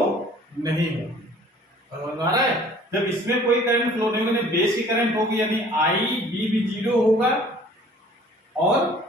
नहीं होगा। समझ आ रहा है? जब इसमें कोई करंट फ्लो नहीं होगा, बेस की करंट होगी, यानी आई बी भी 0 होगा और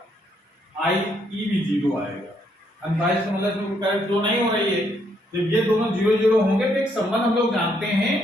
आई ई भी 0 आएगा। अनबाइज्ड का मतलब इसमें करंट फ्लो नहीं हो रही है। जब ये दोनों 0 0 होंगे तो एक संबंध हम लोग जानते हैं,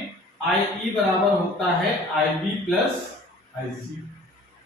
आई ई बराबर होता है आई बी प्लस आई सी।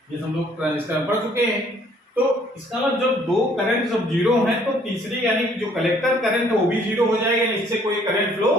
ये हम लोग ट्रांजिस्टर पढ़ चुके हैं। तो इसका मतलब जब दो करंट जब 0 है तो तीसरी यानी जो कलेक्टर करंट है वो भी 0 हो जाएगा, इससे कोई करंट फ्लो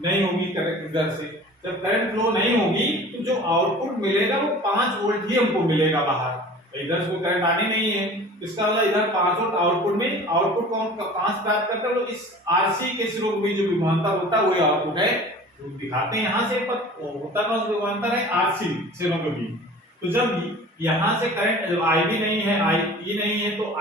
नहीं होगी इधर से। जब करंट फ्लो नहीं होगी तो जो आउटपुट मिलेगा वो 5 वोल्ट ही हमको मिलेगा बाहर, तो इधर से कोई करंट आनी नहीं है। इसका मतलब इधर 5 वोल्ट आउटपुट में, आउटपुट कौन 5 प्राप्त करता है, तो इस आरसी के सिरों में जो विभवांतर होता है वही आउटपुट है, तो दिखाते हैं यहां से, पर होता कौन सा विभवांतर है, आरसी सिरों के बीच। तो जब यहां से करंट जब आई भी नहीं है, आई ई नहीं है, तो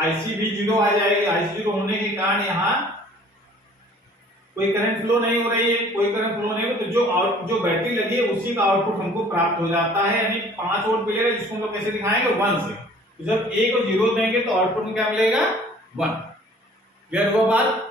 आईसी भी 0 आ जाएगी। आईसी 0 होने के कारण यहाँ कोई करंट फ्लो नहीं हो रही है, कोई करंट फ्लो नहीं हो, तो जो बैटरी लगी है उसी का आउटपुट हमको प्राप्त हो जाता है, यानी 5 वोल्ट मिलेगा, जिसको हम लोग कैसे दिखाएंगे 1 से। तो जब ए को 0 देंगे तो आउटपुट में क्या मिलेगा 1। क्लियर हुआ बात?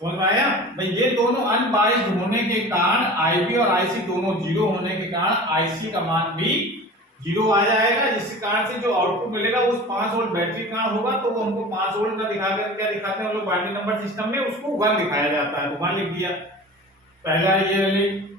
समझ में आया भाई? ये दोनों अनबाइज्ड होने के कारण आईबी और आईसी दोनों 0 होने के कारण आईसी का मान भी 0 आ जाएगा, जिसके कारण से जो आउटपुट मिलेगा उस 5 वोल्ट बैटरी का होगा, तो वो हमको 5 वोल्ट का दिखाकर क्या दिखाते हैं हम लोग बाइनरी नंबर सिस्टम में, उसको 1 दिखाया जाता है, तो 1 लिख दिया। पहला ये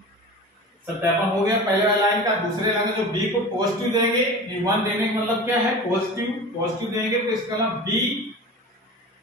सत्यापन हो गया पहले वाला लाइन का। दूसरे लाइन जो बी को पॉजिटिव देंगे, 1 देने का मतलब क्या है, पॉजिटिव देंगे, तो इसका मतलब बी,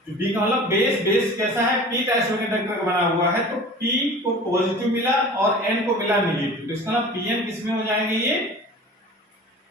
जो बी का मतलब बेस कैसा है, पी टाइप सेमीकंडक्टर का बना हुआ है, तो पी को पॉजिटिव मिला और एन को मिला नेगेटिव, तो इसका मतलब पीएन किसमें हो जाएंगे, ये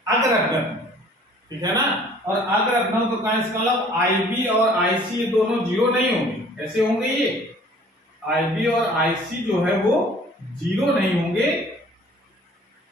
अग्रगण, ठीक है ना। और अग्रगण तो का इसका मतलब आईबी और आईसी ये दोनों 0 नहीं होंगे। कैसे होंगे ये, आईबी और आईसी जो है वो 0 नहीं होंगे,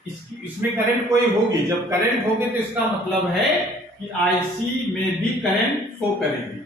इसमें करंट कोई होगी। जब करंट होगी तो इसका मतलब है कि आईसी में भी करंट शो करेगी,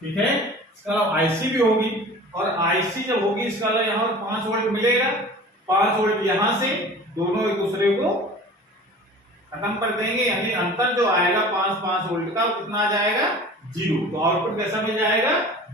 ठीक है। इसका मतलब आईसी भी होगी, और आईसी जब होगी इसका मतलब यहाँ पर 5 वोल्ट मिलेगा, 5 वोल्ट यहाँ से दोनों एक दूसरे को खत्म कर देंगे, यानी अंतर जो आएगा 5 वोल्ट का वो कितना आ जाएगा 0, तो आउटपुट कैसा मिल जाएगा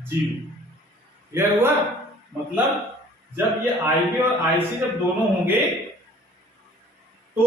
0। क्लियर हुआ? मतलब जब ये आईबी और आईसी जब दोनों होंगे तो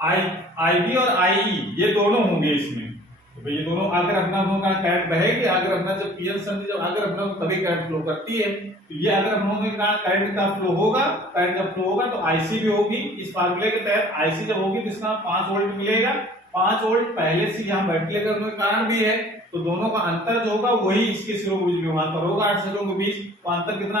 आईबी और आईई ये दोनों होंगे इसमें, तो भाई ये दोनों अगर अपना का करंट बहेगी, अगर अपना जब पीएन संधि जब अगर अपना तभी करंट फ्लो करती है, तो ये अगर अपनों के कारण करंट का फ्लो होगा, करंट जब फ्लो होगा तो आईसी भी होगी। इस फार्मूले के तहत आईसी जब होगी तो इसका 5 वोल्ट मिलेगा, 5 वोल्ट पहले से यहाँ बैटरी करने के कारण भी है, तो दोनों का अंतर जो होगा वही इसके सिरों के बीच विभवांतर होगा, 8 सिरों के बीच, तो अंतर कितना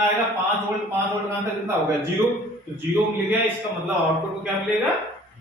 आएगा 5 वोल्ट का अंतर कितना होगा 0, तो 0 मिल गया, इसका मतलब आउटपुट को क्या मिलेगा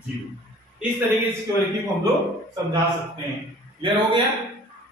0। इस तरीके से सिक्योरिटी को हम लोग समझा सकते हैं। क्लियर हो गया?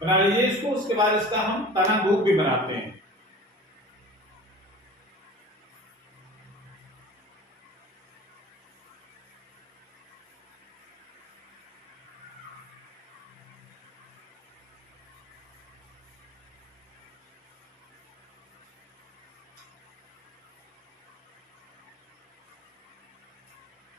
बना लीजिए इसको, उसके बाद इसका हम तरंग रूप भी बनाते हैं।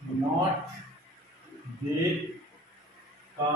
नॉट गेट का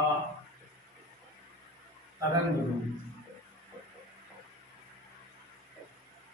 तरंग रूप,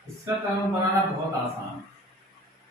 इसका तरंग बनाना बहुत आसान।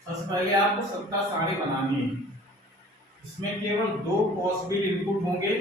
सबसे पहले आपको सत्ता सारणी बनानी है, इसमें केवल 2 पॉसिबल इनपुट होंगे,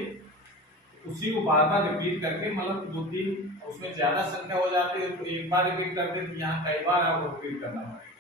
उसी को बार बार रिपीट करके, मतलब 2-3 उसमें ज्यादा संख्या हो जाती है तो एक बार रिपीट करते, तो यहाँ कई बार आपको रिपीट करना पड़ेगा।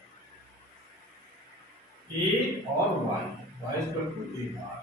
ए और Y, Y equal to A bar,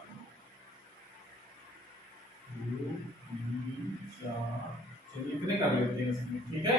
2 3 4, चलिए इतने कर लेते हैं इसमें, ठीक है।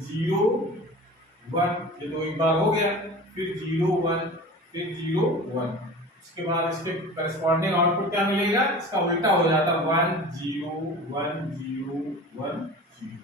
0 1 ये तो एक बार हो गया, फिर 0 1 फिर 0 1। उसके बाद इसके करस्पॉन्डिंग आउटपुट क्या मिलेगा, इसका उल्टा हो जाता है 1 0 1 0 1 0।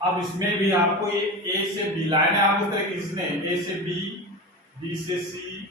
अब इसमें भी आपको ये ए से बी लाइन है, आप उस तरह किसने ए से बी, बी से सी,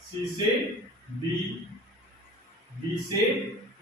सी से डी, डी से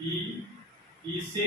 ई, ई से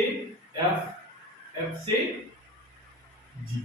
एफ, एफ से जी,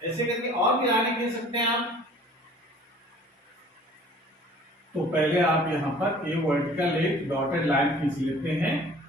ऐसे करके और भी लाइनें खींच सकते हैं आप। तो पहले आप यहाँ पर ए वर्टिकल एक डॉटेड लाइन खींच लेते हैं,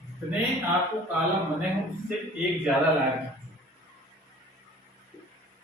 जितने आपको कॉलम बने हों उससे एक ज्यादा लाइन खींचो।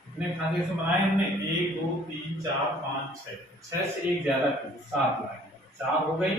कितने खाते से बनाए हमने, 1 2 3 4 5 6 से एक ज्यादा खींचो, 7 लाइन, 4 हो गई,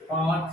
5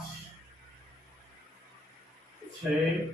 6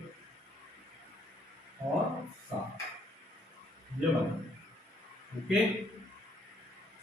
और 7, ये बना। ओके,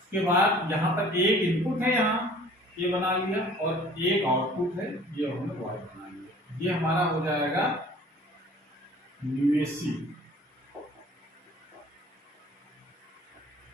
उसके बाद यहाँ पर एक इनपुट है, यहाँ ये बना लिया, और एक आउटपुट है, ये हमने वाई बना लिया। ये हमारा हो जाएगा न्यूमेसी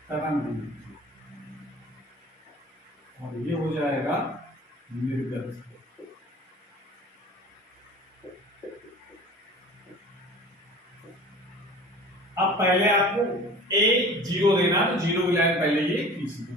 तरंग, और ये हो जाएगा निर्गत। अब पहले आपको ए 0 देना, तो 0 की लाइन पहले ये खींच दो,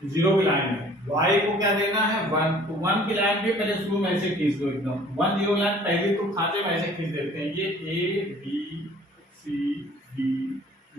0 की लाइन है। y को क्या देना है 1, तो 1 की लाइन भी पहले शुरू में ऐसे खींच दो, एकदम 1 0 लाइन पहले तो खाते में ऐसे खींच देते हैं, ये A B C D E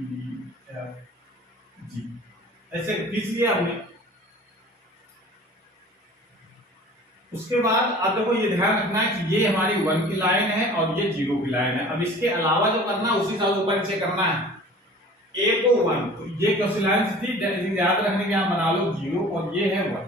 F G, ऐसे खींच लिया हमने। उसके बाद अब देखो ये ध्यान रखना है कि ये हमारी 1 की लाइन है और ये 0 की लाइन है। अब इसके अलावा जो करना है उसी साल ऊपर नीचे करना है। ए को 1, तो ये कौन सी लाइन थी, याद रखने के यहाँ बना लो 0 और ये है 1,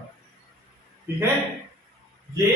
ठीक है। ये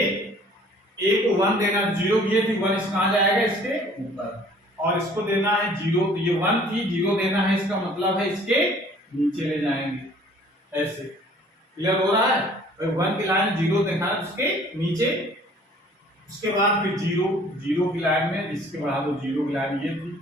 ए को 1 देना, 0 ये थी 1, इसका कहां जाएगा, इसके ऊपर, और इसको देना है 0, तो ये 1 थी 0 देना है, इसका मतलब है इसके नीचे ले जाएंगे, ऐसे। क्लियर हो रहा है, 1 की लाइन 0 देखा उसके नीचे, उसके बाद फिर 0 की लाइन में इसके बाद 0 की लाइन ये थी,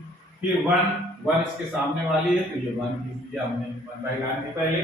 फिर 1 इसके सामने वाली है, तो ये 1 की दिया हमने, 1 बाई लाइन थी पहले,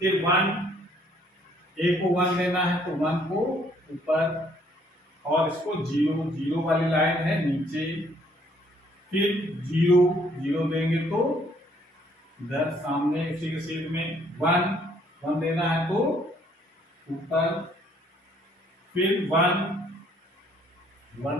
फिर 1 ए को 1 देना है तो 1 को ऊपर, और इसको 0 वाली लाइन है नीचे, फिर 0 देंगे तो इधर सामने उसी के सीध में 1 देना है तो ऊपर, फिर 1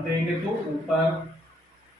देंगे तो ऊपर,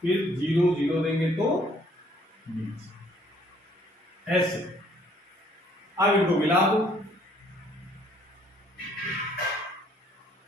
फिर 0 देंगे तो नीचे, ऐसे। अब इनको मिला दो,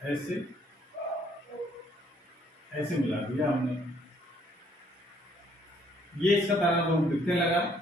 ऐसे ऐसे मिला दिया हमने। ये इसका तरंग दिखने लगा।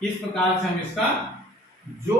इस प्रकार से हम इसका जो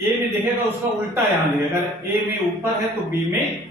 ए में दिखेगा उसका उल्टा यहां दिखेगा, अगर ए में ऊपर है तो बी में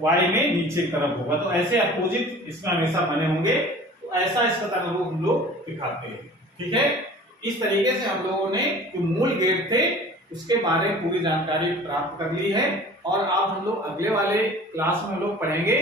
वाई में नीचे की तरफ होगा, तो ऐसे अपोजिट इसमें हमेशा बने होंगे। तो ऐसा इसका तरंग हम लोग दिखाते हैं, ठीक है। इस तरीके से हम लोगों ने जो मूल गेट थे उसके बारे में पूरी जानकारी प्राप्त कर ली है, और अब हम लोग अगले वाले क्लास में हम लोग पढ़ेंगे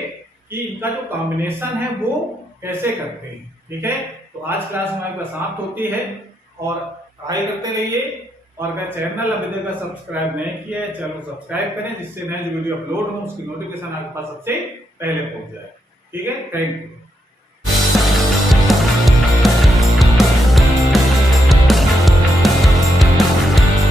कि इनका जो कॉम्बिनेशन है वो कैसे करते हैं, ठीक है। तो आज क्लास हमारी क्लास समाप्त होती है, और पढ़ाई करते रहिए। और अगर चैनल अभी तक सब्सक्राइब नहीं किया है, चैनल को सब्सक्राइब करें, जिससे नए जो वीडियो अपलोड हो उसकी नोटिफिकेशन आपके पास सबसे पहले पहुंच जाए, ठीक है। Thank you.